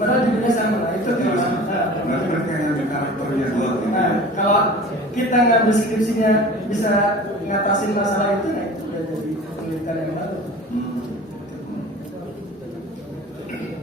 Padahal judulnya sama, nah itu kelemahan. Mereka yang ada karakternya doang. Nah, kalau kita nggak deskripsinya bisa ngatasin masalah itu, nah itu udah jadi penelitian yang baru.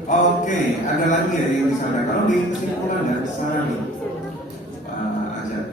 Oke, ada lagi ya yang disampaikan. Kalau di kesimpulan dan saran nih, Azhar.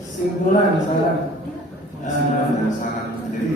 Kesimpulan saran. Kesimpulan dan saran. Jadi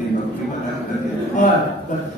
di bab pribadi dan dia. Oh,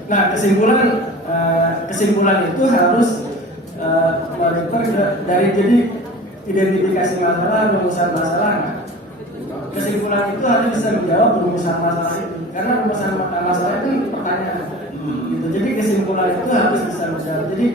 nah kesimpulan itu harus dari jadi identifikasi masalah, rumusan masalah. Nah, kesimpulan itu harus bisa menjawab rumusan masalah itu, karena rumusan masalah itu pertanyaan. Gitu. Jadi kesimpulan itu harus bisa menjawab. Jadi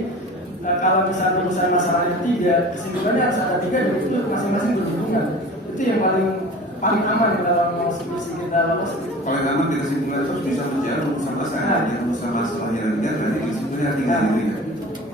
kalau misalnya rumusan masalahnya 3, kesimpulannya harus ada 3 dan itu masing-masing berhubungan. Itu yang paling aman kalau mau skripsi kita lolos. Paling aman di kesimpulan itu bisa menjawab rumusan masalah. Ya, rumusan masalahnya dia berarti kesimpulannya 3 gitu ya.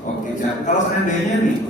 Oke, kalau seandainya nih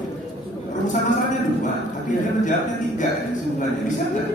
rumusan masalahnya 2, tapi dia menjawabnya 3 ya kesimpulannya, bisa nggak?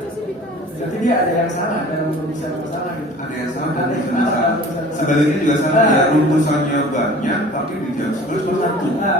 Berarti dia ada yang salah dalam rumusan masalah gitu. Ada yang salah dan ada yang salah. Sebaliknya juga sama ya, rumusannya banyak tapi dijawab sebaliknya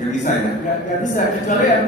1. Nggak bisa ya? Nggak bisa, kecuali ya.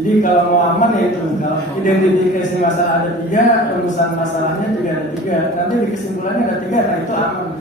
Jadi kalau mau aman ya itu, kalau identifikasi masalah ada 3, rumusan masalahnya juga ada 3, nanti di kesimpulannya ada 3, nah itu aman.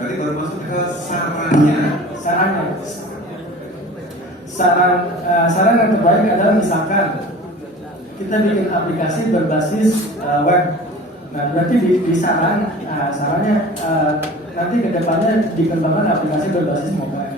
Berarti baru masuk ke sarannya. Saran yang terbaik adalah misalkan kita bikin aplikasi berbasis web. Nah berarti di sarannya nanti kedepannya dikembangkan aplikasi berbasis mobile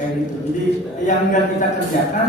kayak gitu. Jadi yang nggak kita kerjakan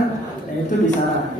itu di sana.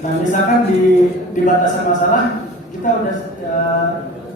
Nah misalkan di batasan masalah kita udah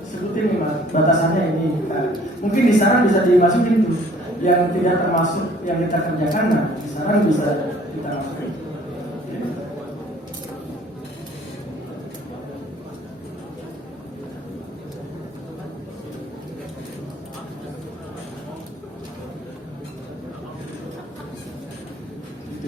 sebutin nih mas, batasannya ini. Nah, mungkin di saran bisa dimasukin tuh yang tidak termasuk yang kita kerjakan. Nah di saran bisa kita masukin.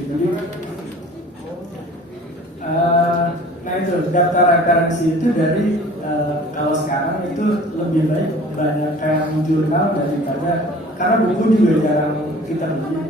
Jadi, nah itu daftar referensi itu dari kalau sekarang itu lebih baik banyak kayak jurnal daripada, karena buku juga jarang kita beli.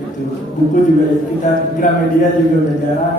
Itu buku juga kita Gramedia juga udah jarang.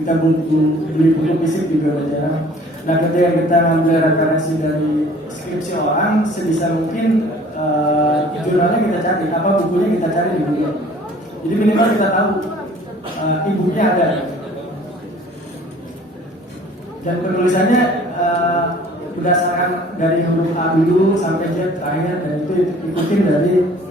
Kita beli buku fisik juga udah jarang. Nah ketika kita ngambil referensi dari skripsi orang, sebisa mungkin jurnalnya kita cari, apa bukunya kita cari di Google. Jadi minimal kita tahu ibunya ada. Dan penulisannya berdasarkan dari huruf A dulu sampai Z terakhir, dan itu ikutin dari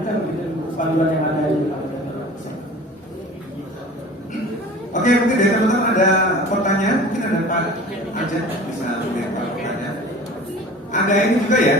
kita bikin panduan yang ada di Oke, mungkin dari teman-teman ada pertanyaan, mungkin ada Pak aja bisa melempar pertanyaan. Ada ini juga ya,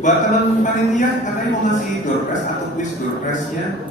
buat teman panitia katanya mau ngasih door prize atau quiz door prize-nya.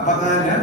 Apakah ada?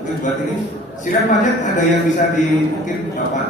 Mungkin buat ini. Silakan Pak Jack, ada yang bisa mungkin Bapak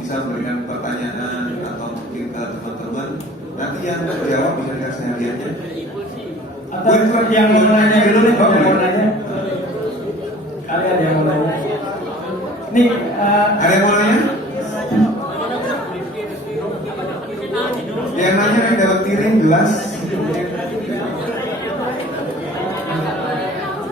bisa memberikan pertanyaan atau mungkin ke teman-teman. Nanti yang menjawab bisa dikasih hadiahnya. Atau yang mau nanya dulu nih, Pak, yang mau nanya. Kali ada yang mau nanya. Nih, ada yang mau nanya? Yang nanya yang dapat piring, gelas.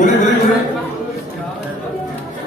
Boleh.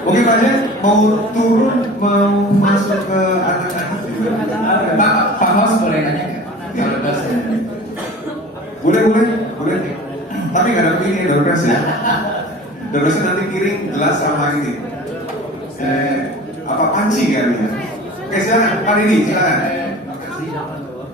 Oke Pak Jack, mau turun, mau masuk ke anak-anak juga. Pak Hos boleh nanya nggak? Kalau dosen. Boleh. Tapi nggak ada piring, door prize ya. Door prize nanti piring, gelas sama ini. Apa panci kali ya? Oke silakan, Pak Didi silakan. Makasih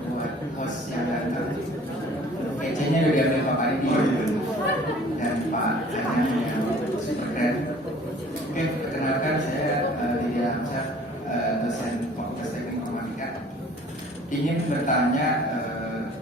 buat host yang datang. Kecenya juga dari Pak Didi. Oh, iya. Dan Pak Hanya yang super keren. Oke, perkenalkan saya Lydia Hamzah, dosen Fakultas Teknik Informatika. Ingin bertanya,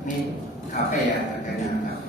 ini KP ya, terkait dengan KP.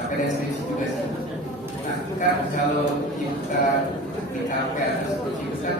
KP dan skripsi juga sih. Nah, kan kalau kita di KP atau skripsi itu kan,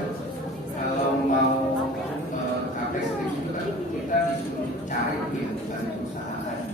kalau mau KP skripsi itu kan kita disuruh cari dari perusahaan.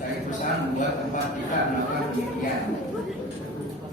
Cari perusahaan buat tempat kita melakukan penelitian.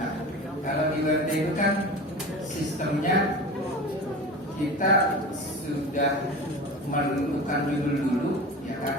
Nah, kalau di UMT itu kan sistemnya kita sudah menentukan judul dulu, ya kan,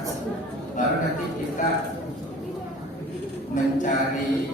baru nanti kita mencari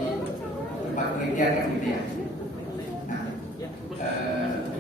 tempat penelitian kan gitu ya. Nah,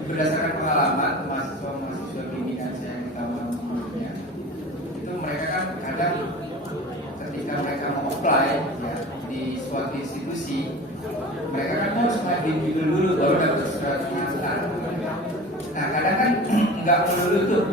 berdasarkan pengalaman mahasiswa bimbingan saya yang utama sebelumnya, itu mereka kan kadang ketika mereka mau apply ya di suatu institusi, mereka kan harus ngambil judul dulu baru dapat surat pernyataan. Nah kadang kan nggak melulu tuh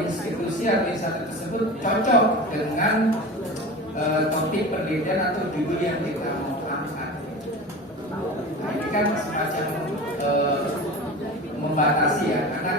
institusi atau instansi tersebut cocok dengan topik penelitian atau judul yang kita mau angkat. Nah ini kan semacam membatasi ya, karena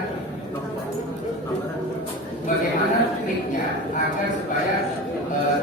bagaimana triknya agar supaya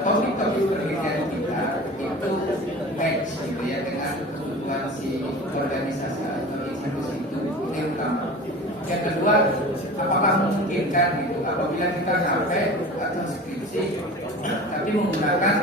topik-topik penelitian kita itu match gitu ya dengan kebutuhan si organisasi atau institusi itu yang utama. Yang kedua, apakah memungkinkan gitu apabila kita sampai atau skripsi tapi menggunakan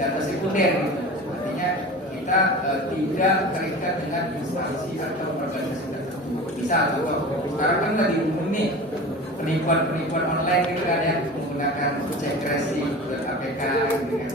data sekunder gitu. Artinya kita tidak terikat dengan instansi atau organisasi tertentu. Bisa contoh, sekarang kan lagi umum nih penipuan online gitu kan ya, menggunakan cekresi.apk gitu kan,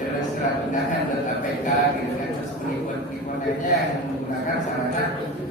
terus surat undangan.apk gitu kan, terus penipuan lainnya yang menggunakan sarana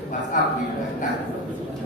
WhatsApp gitu kan. Nah,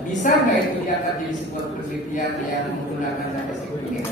bisa nggak itu diangkat jadi sebuah penelitian yang menggunakan data ini?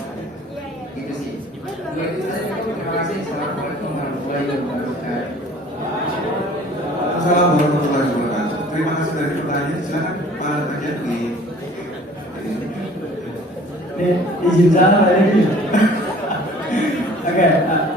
Gitu sih. Dua itu saja. Terima kasih. Assalamualaikum warahmatullahi wabarakatuh. Assalamualaikum warahmatullahi wabarakatuh. Terima kasih dari pertanyaan. Silakan Pak Ajat di. Ini izin saya ini. Oke,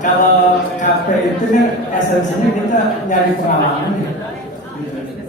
kalau KP itu kan esensinya kita nyari pengalaman ya.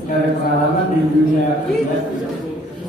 Nyari pengalaman di dunia kerja.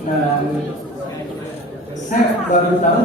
Nah, saya baru tahu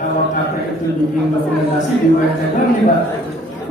kalau KP itu bikin dokumentasi di website nih Pak.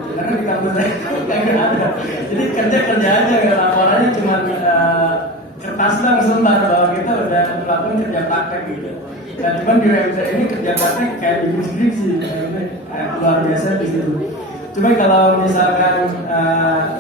Karena di kampus saya nggak ada. Jadi kerja aja, laporannya cuma kertas langsung bahwa kita udah melakukan kerja praktek gitu. Dan cuman di website ini kerja praktek kayak bikin skripsi, luar biasa di situ. Cuma kalau misalkan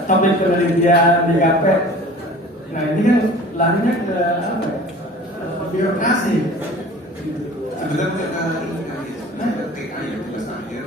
topik penelitian di KP, nah ini kan larinya ke apa ya? Birokrasi. Sebenarnya TA ya, tugas akhir,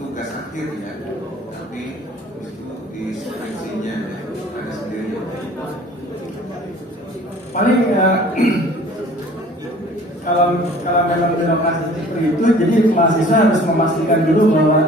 tugas akhir ya, tapi itu di skripsinya ya, ada sendiri. Paling kalau memang birokrasi seperti itu, jadi mahasiswa harus memastikan dulu bahwa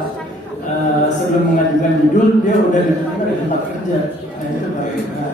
sebelum mengajukan judul dia udah diterima di tempat kerja. Nah itu baik. Nah,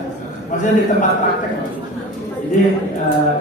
maksudnya di tempat praktek. Jadi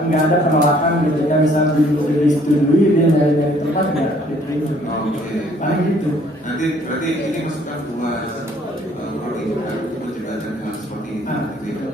nggak ada penolakan ketika misalnya disetujui dia dari tempat nggak diterima. Oke. Paling gitu. Nanti berarti ini masukan buat pertimbangan untuk jembatan hal seperti itu. Gitu ya.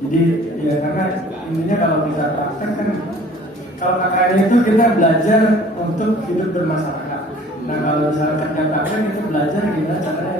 Jadi ya karena intinya kalau kita praktek kan, kalau KKN itu kita belajar untuk hidup bermasyarakat. Nah kalau misalnya kerja praktek itu belajar gimana caranya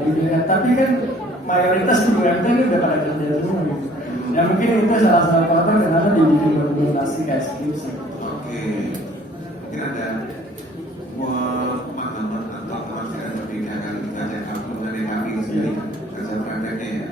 di dunia. Tapi kan mayoritas student ini udah pada kerja semua gitu. Ya mungkin itu salah satu faktor kenapa dibikin dokumentasi kayak skripsi. Oke. Mungkin ada pemahaman atau pengertian berbeda kalau kita cakap mengenai kami itu sendiri kerja prakteknya ya.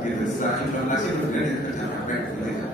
Gitu. Setelah implementasi berbeda dengan kerja praktek. Gitu ya.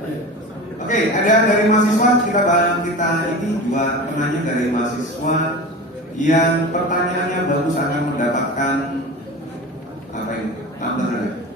Oke, ada dari mahasiswa kita ini dua penanya dari mahasiswa yang pertanyaannya bagus akan mendapatkan apa ini? Tambahan.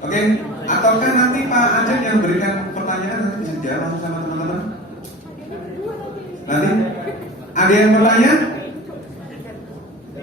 Oke, ataukah nanti Pak Ajeng yang berikan pertanyaan nanti bisa dijawab langsung sama teman-teman? Nanti ada yang bertanya?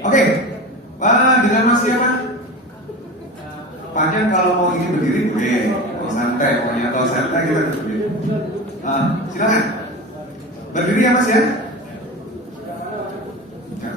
Oke, Pak dengan Mas siapa? Pak Ajeng kalau mau ini berdiri boleh, mau santai, pokoknya kalau santai kita berdiri. Silakan berdiri ya Mas ya. Nah,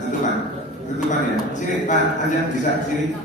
tutupan ya. Sini Pak Ajeng bisa sini.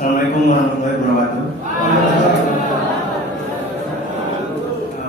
Assalamualaikum warahmatullahi wabarakatuh.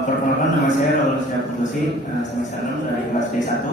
Perkenalkan nama saya Raul Syafrusi, semester 6 dari kelas D1.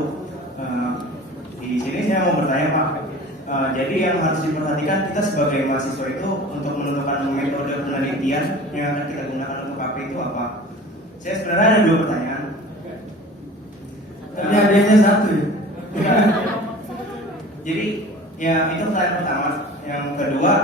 Di sini saya mau bertanya Pak. Jadi yang harus diperhatikan kita sebagai mahasiswa itu untuk menentukan metode penelitian yang akan kita gunakan untuk KP itu apa? Saya sebenarnya ada dua pertanyaan. Tapi adanya satu ya. Jadi ya itu pertanyaan pertama. Yang kedua,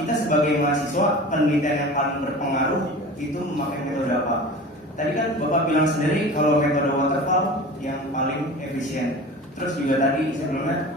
kita sebagai mahasiswa penelitian yang paling berpengaruh itu memakai metode apa? Tadi kan Bapak bilang sendiri kalau metode waterfall yang paling efisien. Terus juga tadi sebelumnya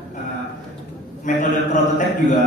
metode prototype juga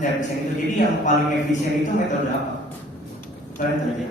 efisien itu. Jadi yang paling efisien itu metode apa? Kalian tahu ya?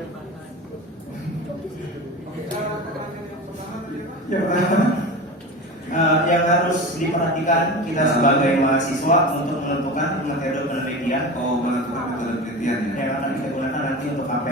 Yang harus diperhatikan kita sebagai mahasiswa untuk menentukan metode penelitian Menentukan metode penelitian ya. yang akan kita gunakan nanti untuk KP.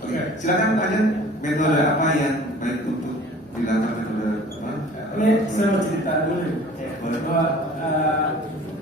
Oke, silakan Pak Ajeng, metode apa yang baik untuk dilakukan metode apa? Ini saya mau cerita dulu ya. Bahwa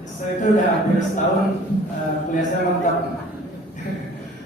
saya itu udah hampir setahun kuliah saya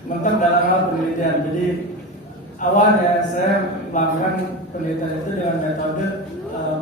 mantap dalam hal penelitian. Jadi awalnya saya melakukan penelitian itu dengan metode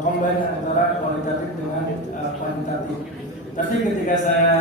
combine antara kualitatif dengan kuantitatif. Tapi ketika saya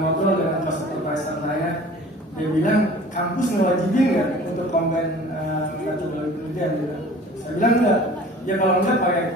ngobrol dengan supervisor saya, dia bilang kampus ngewajibin nggak untuk combine metode penelitian gitu. Saya bilang enggak. Ya kalau enggak pakai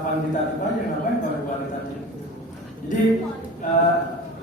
kuantitatif aja, ngapain pakai kualitatif. Jadi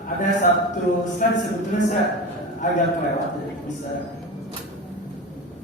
ada satu slide sebetulnya saya agak kelewat ya, bisa.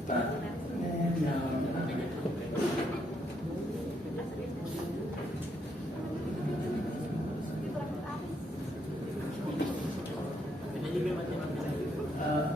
Nah, ini dia.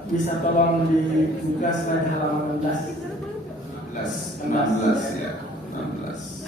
Bisa tolong dibuka slide halaman 16. 16 ya, 16.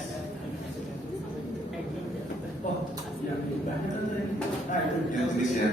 Oh, yang dibahas tadi. Nah, itu. Yang tulis ya.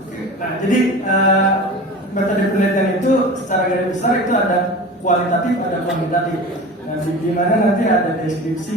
Oke. Nah, jadi metode penelitian itu secara garis besar itu ada kualitatif, ada kuantitatif. Nah, di mana nanti ada deskripsi,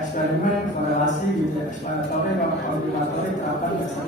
eksperimen, korelasi, gitu ya, eksploratori, konfirmatori, terapan, dasar.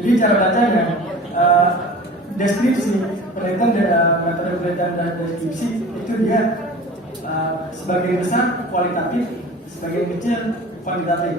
Jadi cara bacanya deskripsi penelitian metode penelitian dan deskripsi itu dia sebagian besar kualitatif, sebagian kecil kuantitatif.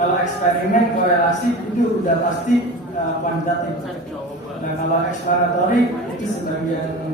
Kalau eksperimen korelasi itu udah pasti kuantitatif. Nah kalau eksploratori itu sebagian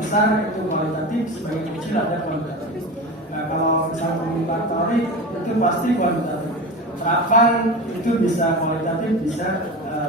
besar itu kualitatif, sebagian kecil ada kuantitatif. Nah kalau misalnya konfirmatori itu pasti kuantitatif. Terapan itu bisa kualitatif, bisa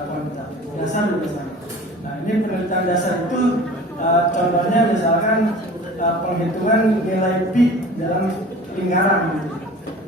kuantitatif. Dasar juga sama. Nah ini penelitian dasar itu contohnya misalkan penghitungan nilai pi dalam lingkaran gitu.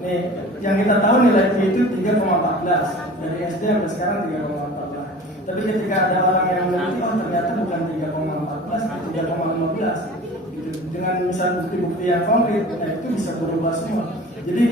Nih, yang kita tahu nilai pi itu 3,14 dari SD sampai sekarang 3,14. Tapi ketika ada orang yang meneliti, oh ternyata bukan 3,14, 3,15 gitu. Dengan misal bukti-bukti yang konkret, nah itu bisa berubah semua. Jadi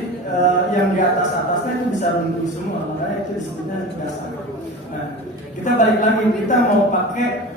yang di atasnya itu bisa runtuh semua, makanya itu disebutnya dasar. Nah, kita balik lagi, kita mau pakai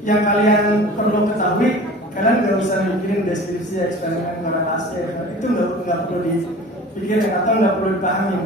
yang kalian perlu ketahui. Kalian nggak usah mikirin deskripsi eksperimen korelasi, itu nggak perlu dipikirin atau nggak perlu dipahami.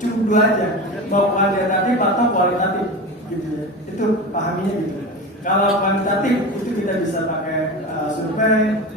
Cukup dua aja, mau kuantitatif atau kualitatif, gitu ya. Itu pahaminya gitu. Kalau kuantitatif itu kita bisa pakai survei,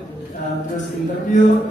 terus interview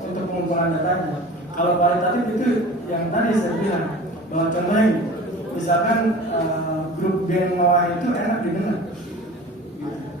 untuk pengumpulan datanya. Kalau kualitatif itu yang tadi saya bilang bahwa contohnya, misalkan grup band Noah itu enak didengar.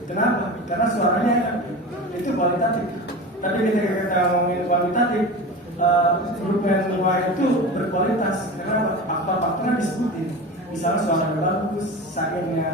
Kenapa? Karena suaranya itu kualitatif. Tapi ketika kita ngomongin kuantitatif, grup band Noah itu berkualitas. Karena faktor-faktornya disebutin. Misalnya suaranya bagus, sakitnya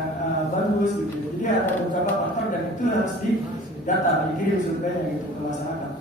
bagus, gitu. Jadi ada beberapa faktor dan itu harus didata, dikirim surveinya gitu ke masyarakat.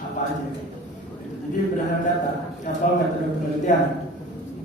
Apa aja gitu. Jadi berdasarkan data, atau metode penelitian.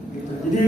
Gitu. Jadi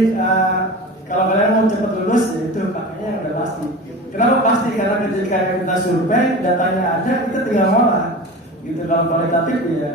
kalau kalian mau cepat lulus, ya itu pakainya yang udah pasti. Kenapa pasti? Karena ketika kita survei, datanya ada, kita tinggal ngolah. Gitu. Kalau kualitatif ya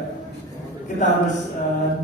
kita harus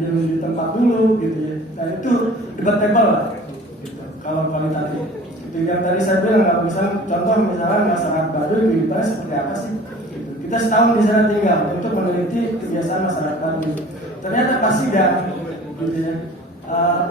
di tempat dulu, gitu ya. Nah itu debatable lah. Gitu. Kalau kualitatif, itu yang tadi saya bilang, nggak bisa contoh misalnya masyarakat Baduy kehidupannya seperti apa sih? Gitu. Kita setahun di sana tinggal untuk meneliti kebiasaan masyarakat Baduy. Ternyata pasti tidak, gitu ya.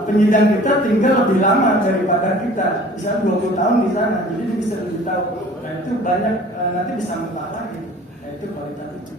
Penyidang kita tinggal lebih lama daripada kita, bisa 20 tahun di sana, jadi dia bisa lebih tahu. Nah itu banyak nanti bisa mentah lagi, nah itu kualitatif.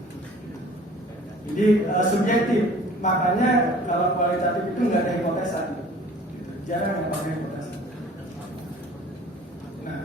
Jadi subjektif, makanya kalau kualitatif itu nggak ada hipotesa, gitu. Jarang yang pakai hipotesa. Nah,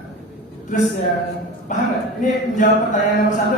terus yang paham nggak? Ini menjawab pertanyaan nomor 1.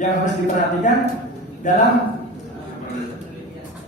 Yang harus diperhatikan dalam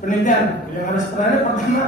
penelitian yang harus pertanyaan pertama,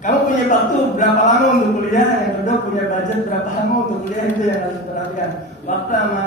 kamu punya waktu berapa lama untuk kuliah, yang kedua punya budget berapa lama untuk kuliah, itu yang harus diperhatikan, waktu sama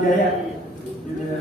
biaya gitu ya.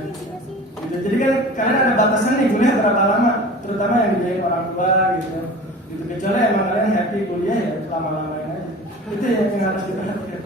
Gitu. Jadi kan kalian ada batasan nih kuliah berapa lama, terutama yang dibiayain orang tua gitu. Gitu. Kecuali emang kalian happy kuliah ya lama-lamain aja, itu yang harus diperhatikan.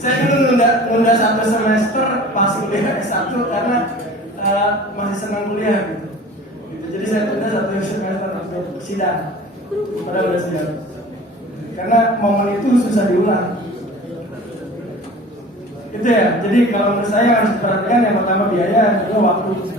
Saya dulu nunda 1 semester pas kuliah S1 karena masih senang kuliah gitu. Jadi saya tunda 1 semester untuk sidang, padahal udah sidang. Karena momen itu susah diulang. Itu ya. Jadi kalau menurut saya harus diperhatikan yang pertama biaya, yang kedua waktu. Gitu.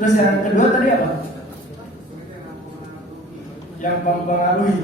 Terus yang kedua tadi apa? Yang mempengaruhi.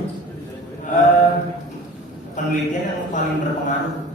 Penelitian yang paling berpengaruh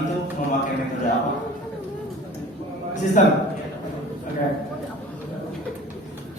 itu memakai metode apa? Sistem. Oke.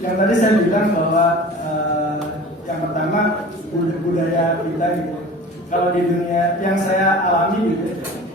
Yang tadi saya bilang bahwa yang pertama budaya kita gitu. Kalau di dunia yang saya alami gitu,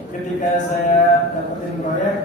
ketika saya dapetin proyek,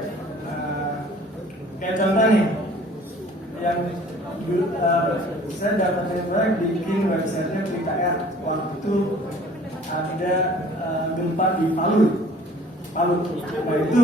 kayak contoh nih, yang saya dapetin proyek bikin websitenya PKR waktu ada gempa di Palu. Nah itu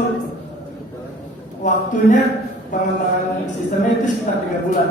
waktunya pengembangan sistemnya itu sekitar 3 bulan,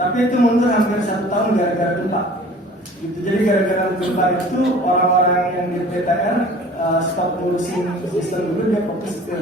tapi itu mundur hampir 1 tahun gara-gara gempa. Gitu. Jadi gara-gara gempa itu orang-orang yang di PTR stop ngurusin sistem dulu, dia fokus ke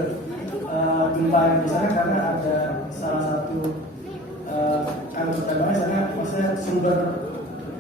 gempa yang di sana karena ada salah satu anggota bangsa sana, maksudnya sumber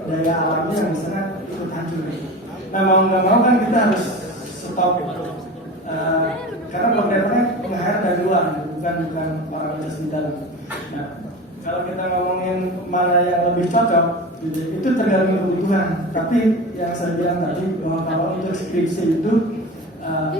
daya alamnya yang di sana ikut hancur. Nah mau nggak mau kan kita harus stop karena pemerintahnya nge-hire dari luar, bukan orang di dalam. Nah kalau kita ngomongin mana yang lebih cocok, itu tergantung kebutuhan. Tapi yang saya bilang tadi bahwa kalau untuk skripsi itu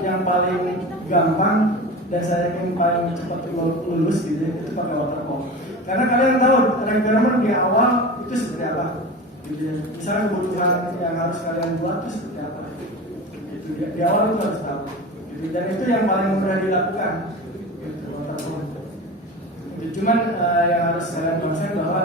yang paling gampang dan saya yakin paling cepat lulus gitu itu pakai waterfall. Karena kalian tahu requirement di awal itu seperti apa. Gitu. Misalnya kebutuhan yang harus kalian buat itu seperti apa. Gitu. Di awal itu harus tahu. Gitu. Dan itu yang paling mudah dilakukan. Gitu, waterfall. Gitu. Cuman yang harus kalian konsen bahwa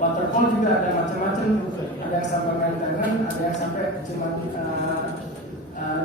waterfall juga ada macam-macam. Ada yang sampai maintenance, ada yang sampai cuma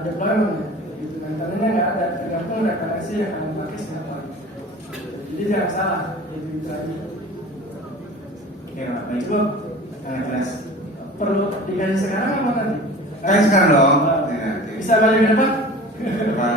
deployment. Gitu. Maintenance-nya nggak ada, tergantung referensi yang kalian pakai siapa. Jadi jangan salah. Gitu aja. Oke, baik Bob. Perlu dikasih sekarang apa nanti? Sekarang dong. Ya, oke. Bisa balik ke depan? Depan.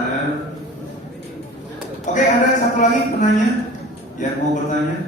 Oke, ada satu lagi penanya yang mau bertanya.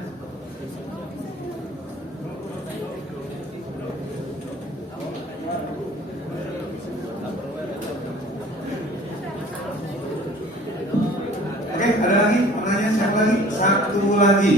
Oke, ada lagi penanya, siapa lagi? Satu lagi.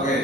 Oke.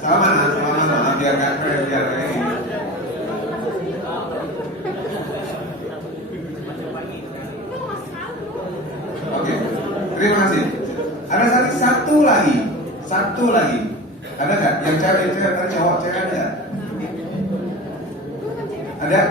Salaman, biar ini. Oke, terima kasih. Ada satu lagi. Ada nggak? Yang cewek, ada cowok, cewek ada nggak? Ada?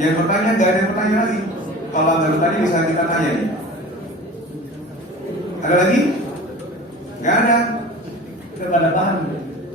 Yang bertanya nggak ada yang bertanya lagi. Kalau nggak bertanya bisa kita tanya nih. Ada lagi? Nggak ada. Udah pada paham.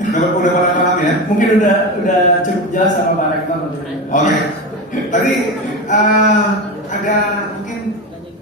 Udah pada paham ya? Mungkin udah cukup jelas sama Pak Rektor. Oke. Tadi ada mungkin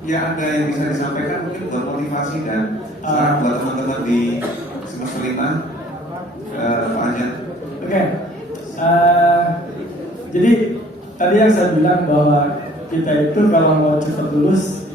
ya ada yang bisa disampaikan mungkin buat motivasi dan saran buat teman-teman di semester 5 Pak Anjan. Oke. Jadi tadi yang saya bilang bahwa kita itu kalau mau cepat lulus,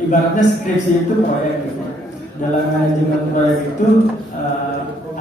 ibaratnya skripsi itu proyek gitu. Dalam manajemen proyek itu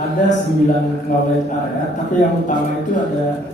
ada 9 knowledge area, tapi yang utama itu ada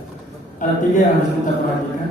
3 yang harus kita perhatikan.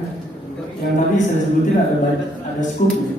Yang tadi saya sebutin ada scope gitu.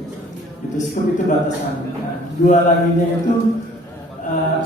Itu scope itu batasan. Nah, 2 laginya itu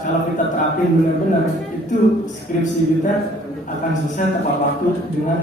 kalau kita terapin benar-benar itu skripsi kita akan selesai tepat waktu dengan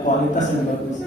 kualitas yang bagus.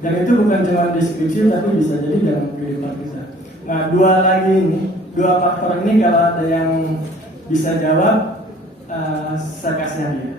Dan itu bukan cuma deskripsi tapi bisa jadi dalam kehidupan kita. Nah, 2 faktor ini kalau ada yang bisa jawab, saya kasih hadiah.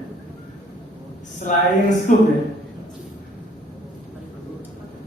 Selain scoop ya.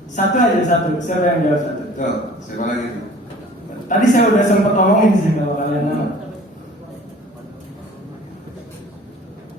Satu. Siapa yang jawab satu? Tuh, siapa lagi tuh? Tadi saya udah sempat ngomongin sih kalau kalian mau.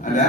Ada?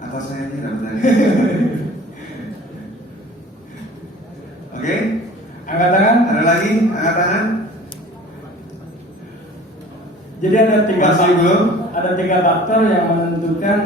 Atau saya tidak bertanya? Oke? Angkat tangan. Ada lagi? Angkat tangan? Jadi ada 3 Masih faktor. belum? Ada 3 faktor yang menentukan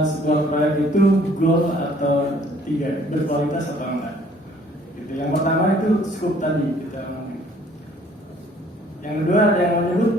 sebuah proyek itu goal atau tidak, berkualitas atau enggak. Gitu. Yang pertama itu scope tadi kita ngomongin. Yang kedua ada yang menyebut,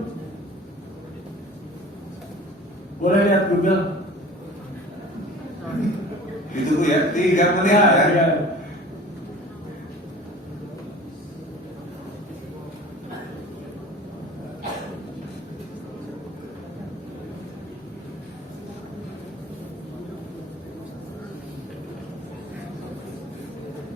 boleh lihat Google. Ditunggu ya, 3 menit ya. Ya.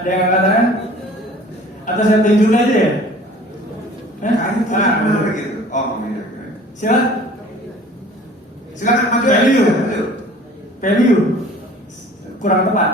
Ada yang katakan? Atau saya tunjuk aja ya? Kayaknya mana gitu. Oh, iya. Siapa? Silakan maju. Value. Maju. Value kurang tepat.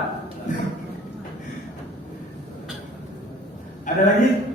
Ada lagi?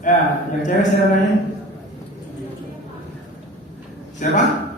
Ya, yang cewek saya namanya. Siapa?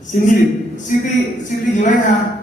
Cindy. Siti Juleha.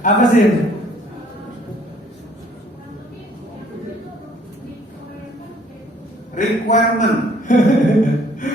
Apa sih? Requirement.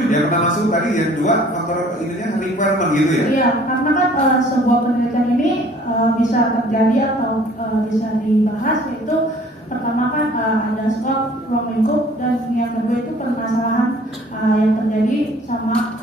Yang pertama masuk tadi, yang dua faktor ininya requirement gitu ya. Iya, karena kan sebuah penelitian ini bisa terjadi atau bisa dibahas, yaitu pertama kan ada skop, ruang lingkup, dan yang kedua itu permasalahan yang terjadi sama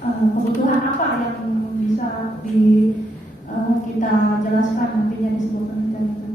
kebutuhan apa yang bisa kita jelaskan nantinya di sebuah penelitian itu.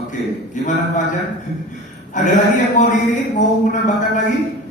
Oke, gimana Pak Jan? Ada lagi yang mau mau menambahkan lagi?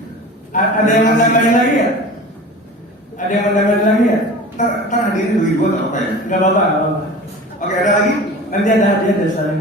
Ada yang mau nambahin lagi ya? Ada yang mau nambahin lagi ya? Ntar hadiahnya bagi gua nggak apa ya? Gak apa-apa, gak apa-apa. Oke, ada lagi? Nanti ada hadiah dari saya.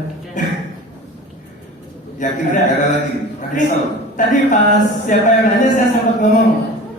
Yakin Ada. nggak ada lagi? Ini Rahisal. tadi pas siapa yang nanya saya sempat ngomong.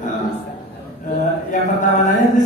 Nah, Yang pertama nanya itu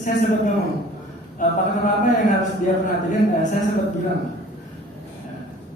saya sempat ngomong. Faktor apa yang harus dia perhatikan? Saya sempat bilang.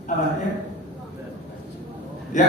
Apa ya? ya,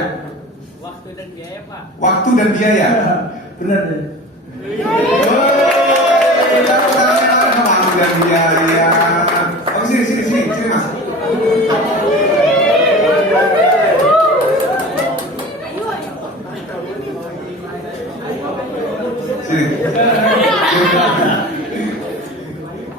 Waktu dan biaya, Pak. waktu dan biaya. Benar deh. Waktu dan biaya. Oh sini mas. Sini.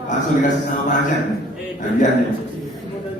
Langsung dikasih sama Pak Ajan. Hadiahnya.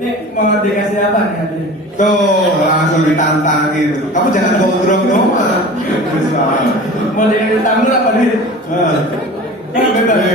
Ini mau dikasih apa nih hadiah? Tuh, langsung ditantangin. Kamu jangan gondrong doang. Mau dikasih tamu apa nih? Bebas.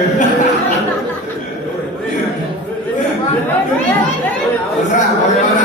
Terserah, bagaimana?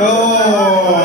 Tuh.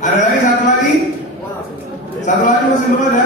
Ada lagi satu lagi? Satu lagi masih belum ada?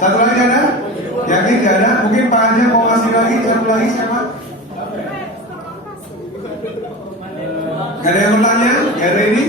Satu lagi ada? Yakin nggak ada? Mungkin Pak Aja mau ngasih lagi satu lagi siapa? Gak ada yang bertanya? Gak ada ini?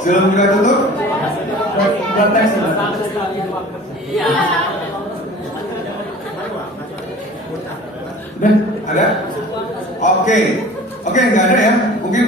Sebelum kita tutup? Buat tes. Udah. Ada? Oke, nggak ada ya. Mungkin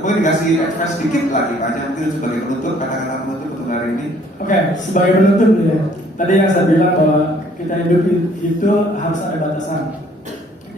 boleh dikasih ekspres sedikit lagi Pak Aja, mungkin sebagai penutup, kata-kata penutup untuk hari ini. Oke, sebagai penutup ya. Tadi yang saya bilang bahwa kita hidup itu harus ada batasan.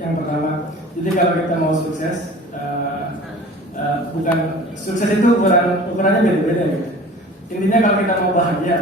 Yang pertama, jadi kalau kita mau sukses, bukan sukses itu ukurannya beda-beda gitu. Intinya kalau kita mau bahagia,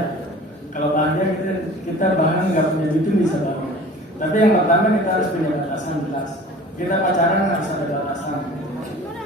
kita bahkan nggak punya duit pun bisa bahagia. Tapi yang pertama kita harus punya batasan jelas. Kita pacaran harus ada batasan.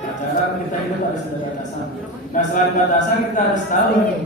Pacaran kita hidup harus ada batasan. Nah selain batasan kita harus tahu nih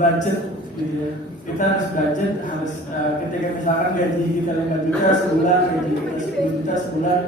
budget gitu ya. Kita harus budget, ketika misalkan gaji kita 5 juta sebulan, gaji kita 10 juta sebulan,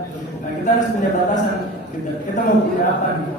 nah kita harus punya batasan. Kita mau punya apa nih?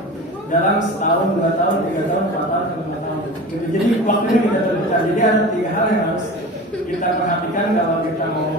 Dalam setahun, 2 tahun, 3 tahun, 4 tahun, 5 tahun. Gitu. Jadi waktunya kita terbuka. Jadi ada 3 hal yang harus kita perhatikan kalau kita mau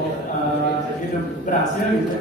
hidup berhasil gitu.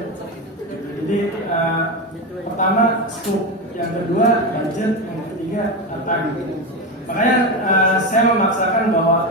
Jadi pertama scope, yang kedua budget, yang ketiga apa gitu. Makanya saya memaksakan bahwa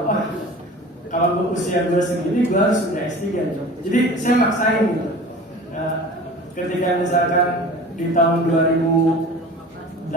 kalau usia gue segini gue harus punya S3 gitu. Jadi saya maksain gitu. Ketika misalkan di tahun 2018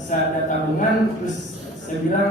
saya ada tabungan, terus saya bilang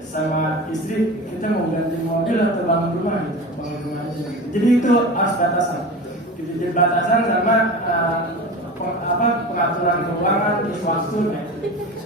sama istri kita mau ganti mobil atau bangun rumah gitu, bangun rumah aja. Jadi itu harus batasan. Gitu. Jadi batasan sama pengaturan keuangan, terus waktu.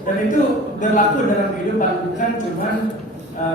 Dan itu berlaku dalam kehidupan, bukan cuman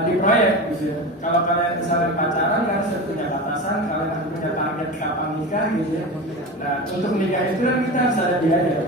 di proyek gitu ya. Kalau kalian misalnya pacaran, kalian harus punya batasan, kalian harus punya target kapan nikah gitu ya. Nah untuk nikah itu kan kita harus ada biaya.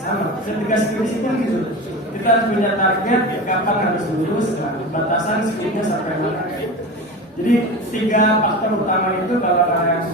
Sama, ketika skripsi pun gitu. Kita harus punya target kapan harus lulus, nah, batasan skripsinya sampai mana. Jadi 3 faktor utama itu kalau kalian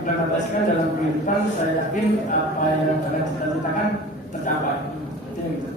implementasikan dalam kehidupan, saya yakin apa yang kalian cita-citakan tercapai. Itu gitu.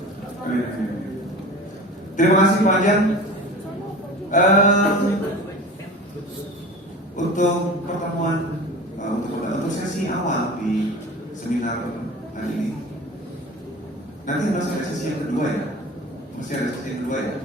Terima kasih Pak Ajan. Untuk pertemuan untuk sesi awal di seminar hari ini, nanti masih ada sesi yang kedua ya, masih ada sesi yang kedua ya.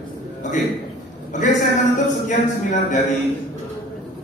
Oke, saya akan tutup sekian seminar dari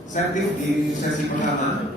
Sertif di sesi pertama.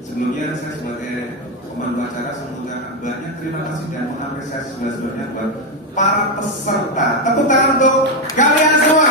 Sebelumnya saya sebagai pemandu acara semoga banyak terima kasih dan mengapresiasi sebelumnya buat para peserta. Tepuk tangan untuk kalian semua.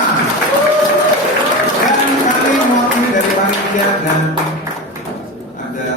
Dan kami mewakili dari panitia dan ada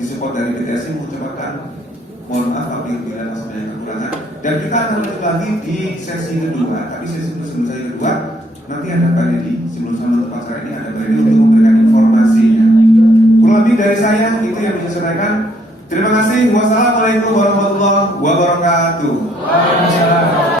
disupport dari BTSI mengucapkan mohon maaf apabila masih banyak kekurangan. Dan kita akan lanjut lagi di sesi kedua. Tapi sesi kedua nanti ada Pak Deddy. Sebelum sama untuk acara ini ada Pak Deddy untuk memberikan informasinya. Kurang lebih dari saya itu yang bisa saya sampaikan. Terima kasih. Wassalamualaikum warahmatullahi wabarakatuh.